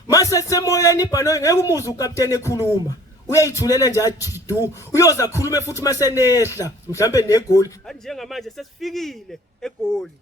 mase semoyeni ibhanoyi ngeke umuze ukapteni ekhuluma uyayithulela nje athi uyoza khuluma futhi mase nehla mhlambe negoli njengamanje sesifikile egoli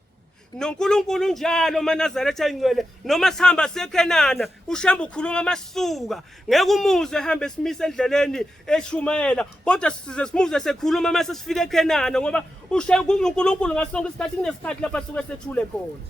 noNkulunkulu njalo maNazaretha ingcwele noma sihamba seKenana ushamba ukhuluma amasuka ngeke umuze ehambe simise endleleni eshumayela kodwa size simuze sekhuluma mase sifike eKenana ngoba uNkulunkulu ngasonke isikhathi kunesikhathi lapha suke sethule khona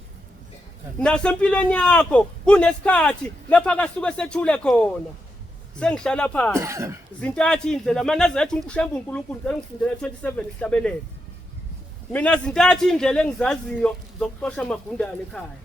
nasempilweni yakho kunesikhathi lapha kasuke sethule khona sengihlala phansi zintathu indlela maNazaretha ushamba uNkulunkulu ngicela ngifundele 27 isihlabelelo mina zintathu indlela engizaziyo zokuxosha amagundane ekhaya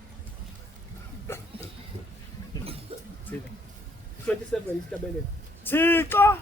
27 isihlabelelo Thixo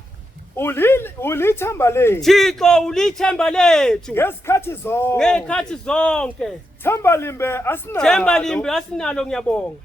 ulithemba lethu Thixo ulithemba lethu ngesikhathi zonke ngekhathi zonke Themba limbe asinalo ngiyabonga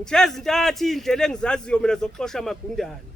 ngithe zintathu indlela engizaziyo mina zokuxosha amagundane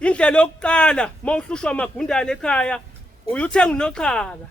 indlela yokuqala mawuhlushwa amagundane ekhaya uyuthenga unoxhaka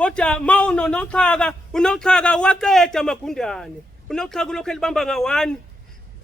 kodwa mawunonoxhaka unoxhaka waqeda amagundane unoxhaka lokho elibamba nga1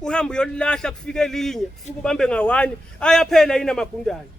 uhamba uyolilahla kufike elinye ufike ubambe nga1 ayaphela yini amagundane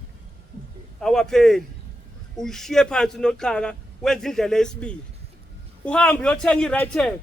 awapheli uyishiye phansi unoxhaka wenza indlela yesibili uhamba uyothenga iRitex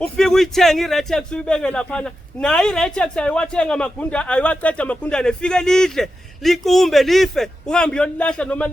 ufike uyithenga iRitex uyibeke lapha nayo iRitex ayiwathenga amagundane ayiwaqeda amagundane fike lidle liqumbe life uhamba uyolilahla noma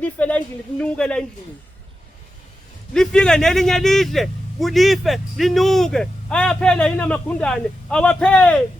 life la endlini kunuke la endlini lifike nelinye lidle kulife linuke ayaphela yini amagundane awapheli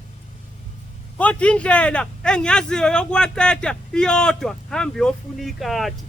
kodwa indlela engiyaziyo yokuwaqeda iyodwa hamba yofuna ikati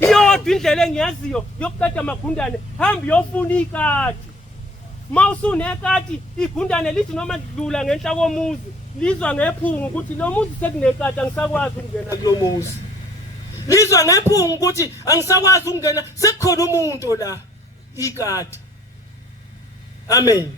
iyodwa indlela engiyaziyo yokuqeda amagundane hamba yofuna ikati mawusunekati igundane lithi noma lidlula ngenhla komuzi lizwa ngephungu ukuthi lo muzi sekunekati angisakwazi ukungena kulo muzi lizwa ngephungu ukuthi angisakwazi ukungena sekukhona umuntu la ikati amen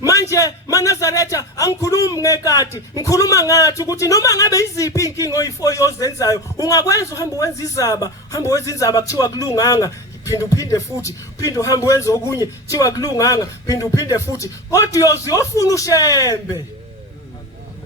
manje maNazaretha angikhulumi ngekati ngikhuluma ngathi ukuthi noma ngabe iziphi inkingo ozenzayo ungakwenza uhamba wenza izaba hamba wenza inzaba kuthiwa kulunganga phinde futhi phinde uhamba wenza okunye kuthiwa kulunganga phinde futhi kodwa uyoziyofuna ushembe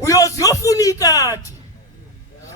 uyoziyofuna ikati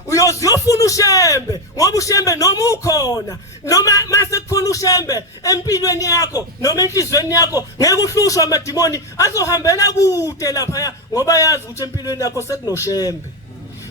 uyoziyofuna ushembe ngoba ushembe noma ukhona noma mase kukhona ushembe empilweni yakho noma enhlizweni yakho ngeke uhlushwe amadimoni azohambela kude lapha ngoba yazi ukuthi empilweni yakho sekunoshembe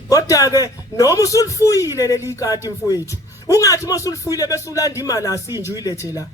kodwa ke noma usulifuyile leli ikati mfowethu ungathi masulifuyile bese ulanda imali asinje uyilethe la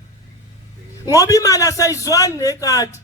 ngoba imali asayizwani nekati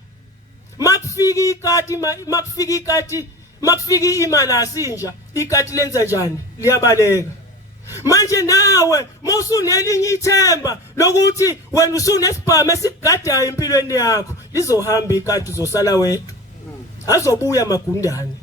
makufika imali asinja ikati lenza njani liyabaleka manje nawe mawusunelinye ithemba lokuthi wena usunesibhamu esigadayo empilweni yakho lizohamba ikati uzosala wedwa azobuya amagundane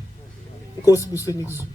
inkosi buseni kuzulu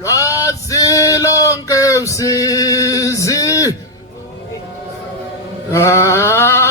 lwazi lonke usizi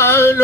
alwendi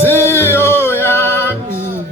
ziyo yami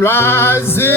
lwazi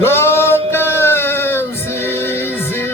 lonke usizi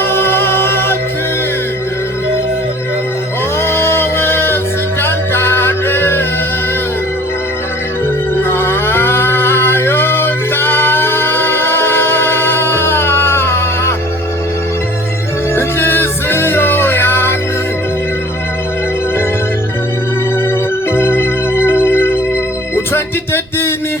2013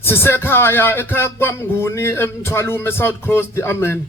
sisekhaya kwaMnguni eMthwalume South Coast. Amen.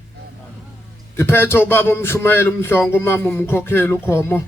Ngiphethe ubaba umshumayeli umhlongo, umama umkhokheli ukhomo,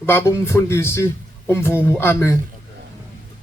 ubaba umfundisi umvubu. Amen.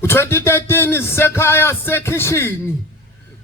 U2013 sisekhaya sekitchen,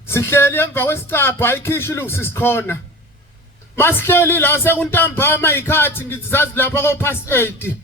sihleli emva kwesicabha ikhishi lukusisikhona. Masihleli la sekuntambama ikhathi ngizazi lapha ko past 8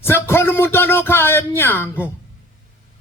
sekukhona umuntu onokhaya eminyango.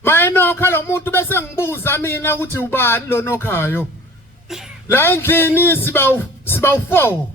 Mayinokha lo muntu bese ngibuza mina ukuthi ubani lo nokhayo. La endlini siba u4.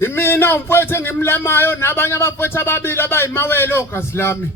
Imina umfowethu engimlamayo nabanye abafowethu ababili abayimawele ogazi lami.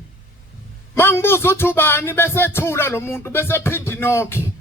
Mangibuza ukuthi ubani bese ethula lo muntu bese phinda inokhi.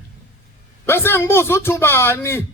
Bese ngibuza ukuthi ubani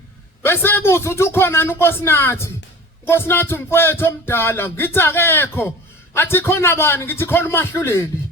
bese ebuza ukuthi ukhona uNkosinathi. uNkosinathi umfowethu omdala ngithi akekho. Athi khona bani ngithi khona uMahluleli.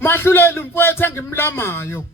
Mahluleli umfowethu engimlamayo.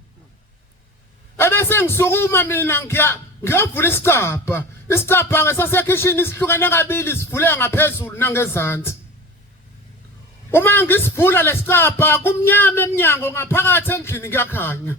Ebese ngisukuma mina ngiyavula isicabha. Isicabha ke sasekitchen isihlukene kabili, sivule ngaphezulu nangezansi. Uma ngisivula lesicabha kumnyama eminyango ngaphakathi endlini kuyakhanya.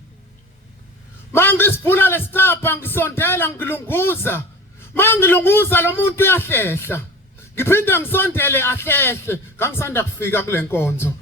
Mangisivula lesicabha ngisondela ngilunguza. Mangilunguza lo muntu uyahlehla. Ngiphinde ngisondele ahlehle. Ngangisanda kufika kule nkonzo.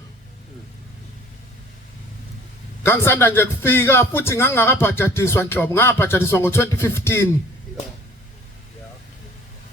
Ngangisanda nje kufika futhi ngangakabhajadiswa nhlobo, ngabhajadiswa ngo2015.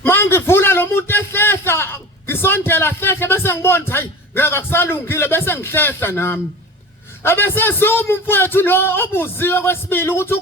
Mangivula lo muntu ehlehla, ngisondela hlehle bese ngibona ukuthi hayi ngeke kusalungile bese ngihlehla nami. Ebese suma umfowethu lo obuziwe kwesibili ukuthi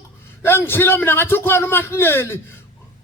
engishilo mina ngathi ukhona uMahluleli.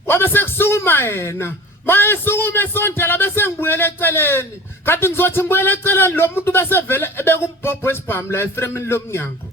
Wabe sekusukuma yena. Maye sukuma esondela bese ngibuyele eceleni. Kanti ngizothi ngibuyele eceleni lo muntu bese vele ebeka umbhobho wesibhamu la efremini lomnyango.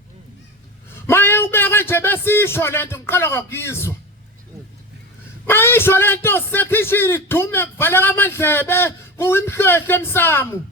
Maye ubeka nje besisho lento ngiqala kwakizwa. Maye isho lento sekitchen idume kuvaleka amadlebe kuyimhlwehle emsamu.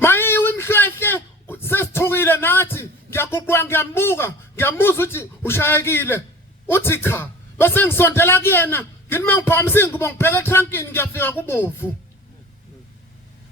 Maye imhlwehle sesithukile nathi ngiyaguqwa ngiyambuka ngiyambuza ukuthi ushayekile. Uthi cha. Bese ngisondela kuyena ngima ngiphamisa ingubo ngibheka etrunkini ngiyafika kubovu.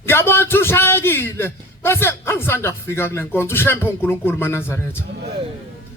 Ngiyabona ukuthi ushayekile. Bese angisanda kufika kule nkonzo ushempe uNkulunkulu maNazaretha.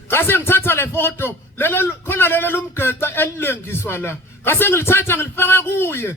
Ngase ngithatha le photo lele khona lele lumgeqa elilengiswa la. Ngase ngilithatha ngilifaka kuye.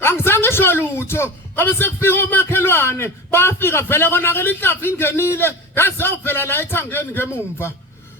Angizange ngisho lutho. Ngabe sekufika omakhelwane bafika vele konakela inhlavu ingenile yaze yovela la ethangeni ngemumva.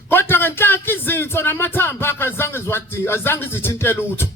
Kodwa ngenhlahla izinso namathamba akhe azange izithinte lutho.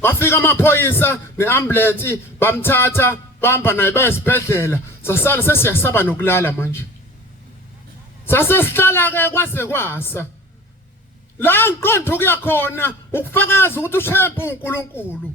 Bafika amaphoyisa neambulance bamthatha bamba naye bayesibhedlela. Sasala sesiyasaba nokulala manje. Sasesihlala ke kwaze kwasa. La ngiqondo kuya khona ukufakaza ukuthi ushempe uNkulunkulu.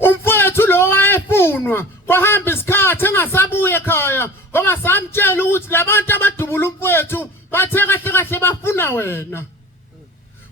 Umfowethu lo wayefunwa kwahamba isikhathi engasabuye ekhaya ngoba samtshela ukuthi labantu abadubula umfowethu bathe kahle kahle bafuna wena.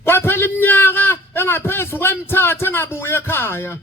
Kwaphela iminyaka engaphezulu kwemithathu engabuye ekhaya.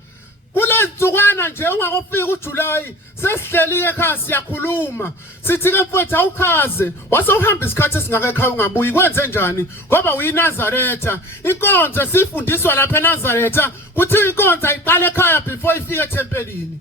Kulezitsukwana nje ungakufika uJuly sesihleli ekhaya siyakhuluma. Sithi ke mfowethu awukhaze wase uhamba isikhathi esingaka ekhaya ungabuyi kwenze njani ngoba uyiNazaretha. Inkonzo sifundiswa lapha eNazaretha kuthi inkonzo ayiqala ekhaya before ifike eThempelini.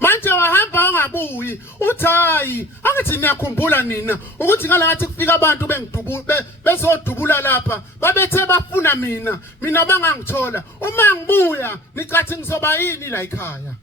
Manje wahamba ungabuyi uthi hayi angithi niyakhumbula nina ukuthi ngalathi kufika abantu bengidubula bezodubula lapha babethe bafuna mina bangangithola uma ngibuya nicathi ngizoba yini la ekhaya.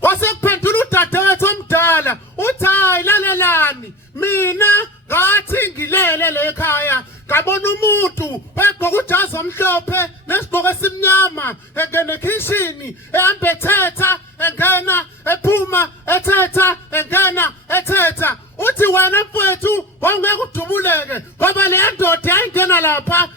Wasekuphendula udadewethu omdala uthi hayi lalelani mina ngathi ngilele le ekhaya ngabona umuntu egqoka ujazi omhlophe nesigqoko esimnyama engena ekitchen ehamba ethetha engena ephuma ethetha engena ethetha. Uthi wena mfowethu wangeke udubuleke ngoba le ndoda yayingena lapha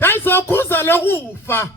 yayizokhuza lokufa.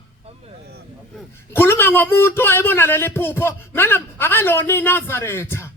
Khuluma ngomuntu wayebona leli phupho nana akalona iNazaretha.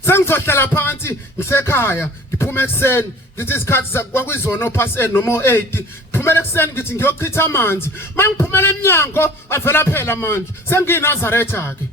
Sengizohlala phansi ngisekhaya ngiphume ekseni ngithi isikhathi kwakuyizono past 8 noma 8 phumela ekseni ngithi ngiyochitha amanzi mangiphumela eminyango avela phela amandla sengiyinazaretha ke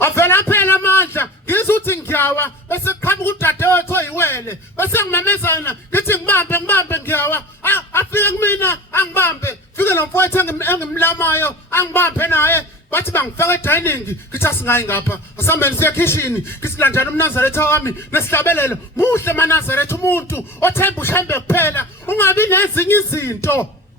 avela phela amandla ngizuthi ngiyawa bese kuqhamuka udadewethu oyiwele bese ngimemezana ngithi ngibambe ngiyawa afike kumina angibambe fike lo mfowethu engimlamayo angibambe naye bathi bangifaka edining ngithi asingayi ngapha asihambeni siye kitchen ngithi lanjani umNazaretha wami nesihlabelelo muhle maNazaretha umuntu othemba ushembe kuphela ungabi nezinye izinto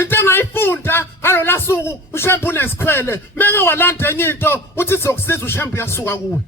into engayifunda ngalola suku ushembe unesikhwele meke walanda enye into uthi sizokusiza ushembe uyasuka kuwe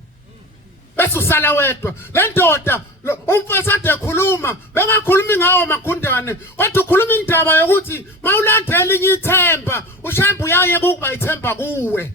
bese usala wedwa le ndoda umfowethu ade ekhuluma bengakhulumi ngawo magundane kodwa ukhuluma indaba yokuthi mawulandela inye ithemba ushembe uyaye kuba ithemba kuwe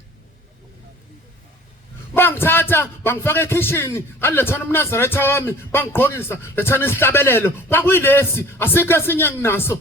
bangithatha bangifaka ekitchen ngalethana umNazaretha wami bangigqokisa lethana isihlabelelo kwakuyilesi asikho esinye nginaso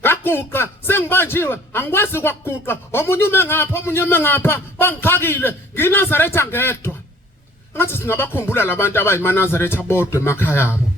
ngaguqa sengibanjiwe angikwazi kwakuguqa omunye ume ngapha bangikhakile nginazaretha ngedwa ngathi singabakhumbula labantu abayimaNazaretha bodwe emakhaya abo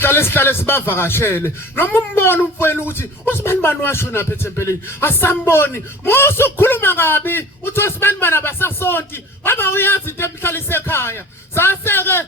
sihlale sibavakashele noma umbona umfowenu ukuthi usibani washona apha ethempelini asamboni musukhuluma kabi uthi usibani abasasonti baba uyazi into emhlalise ekhaya saseke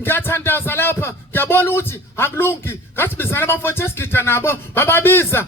ngiyathandaza lapha ngiyabona ukuthi akulungi ngathi bizana abafowethu esigida nabo bababiza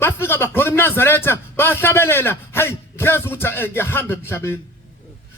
bafika bagqoka iMnazaretha bahlabelela hayi ngiyeza ukuthi ngiyahamba emhlabeni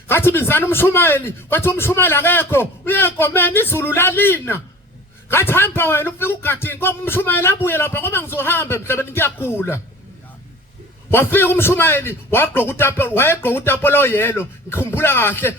ngathi bizana umshumayeli kwathi umshumayeli akekho uye enkomeni izulu lalina ngathi hamba wena ufika ugadi inkomo umshumayeli abuye lapha ngoba ngizohamba emhlabeni ngiyagula wafika umshumayeli wayegqoka utapolo yelo ngikhumbula kahle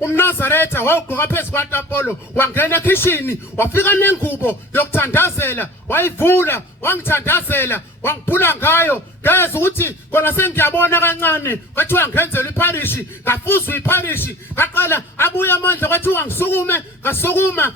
umNazaretha wayegqoka phezu kwatapolo wangena ekitchen wafika nengubo yokuthandazela wayivula wangithandazela wangiphula ngayo ngeze ukuthi kona sengiyabona kancane kwathi wangenzela iparish ngafuzwa iparish ngaqala abuye amandla kwathi wangisukume ngasukuma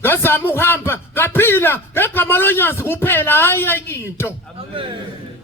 ngazama uhamba ngaphila ngegama lonyazi kuphela hayi enye into amen.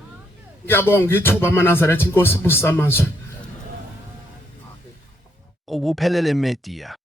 Ngiyabonga ithuba amaNazaretha inkosi ibusisa amazwi Ubuphelele media.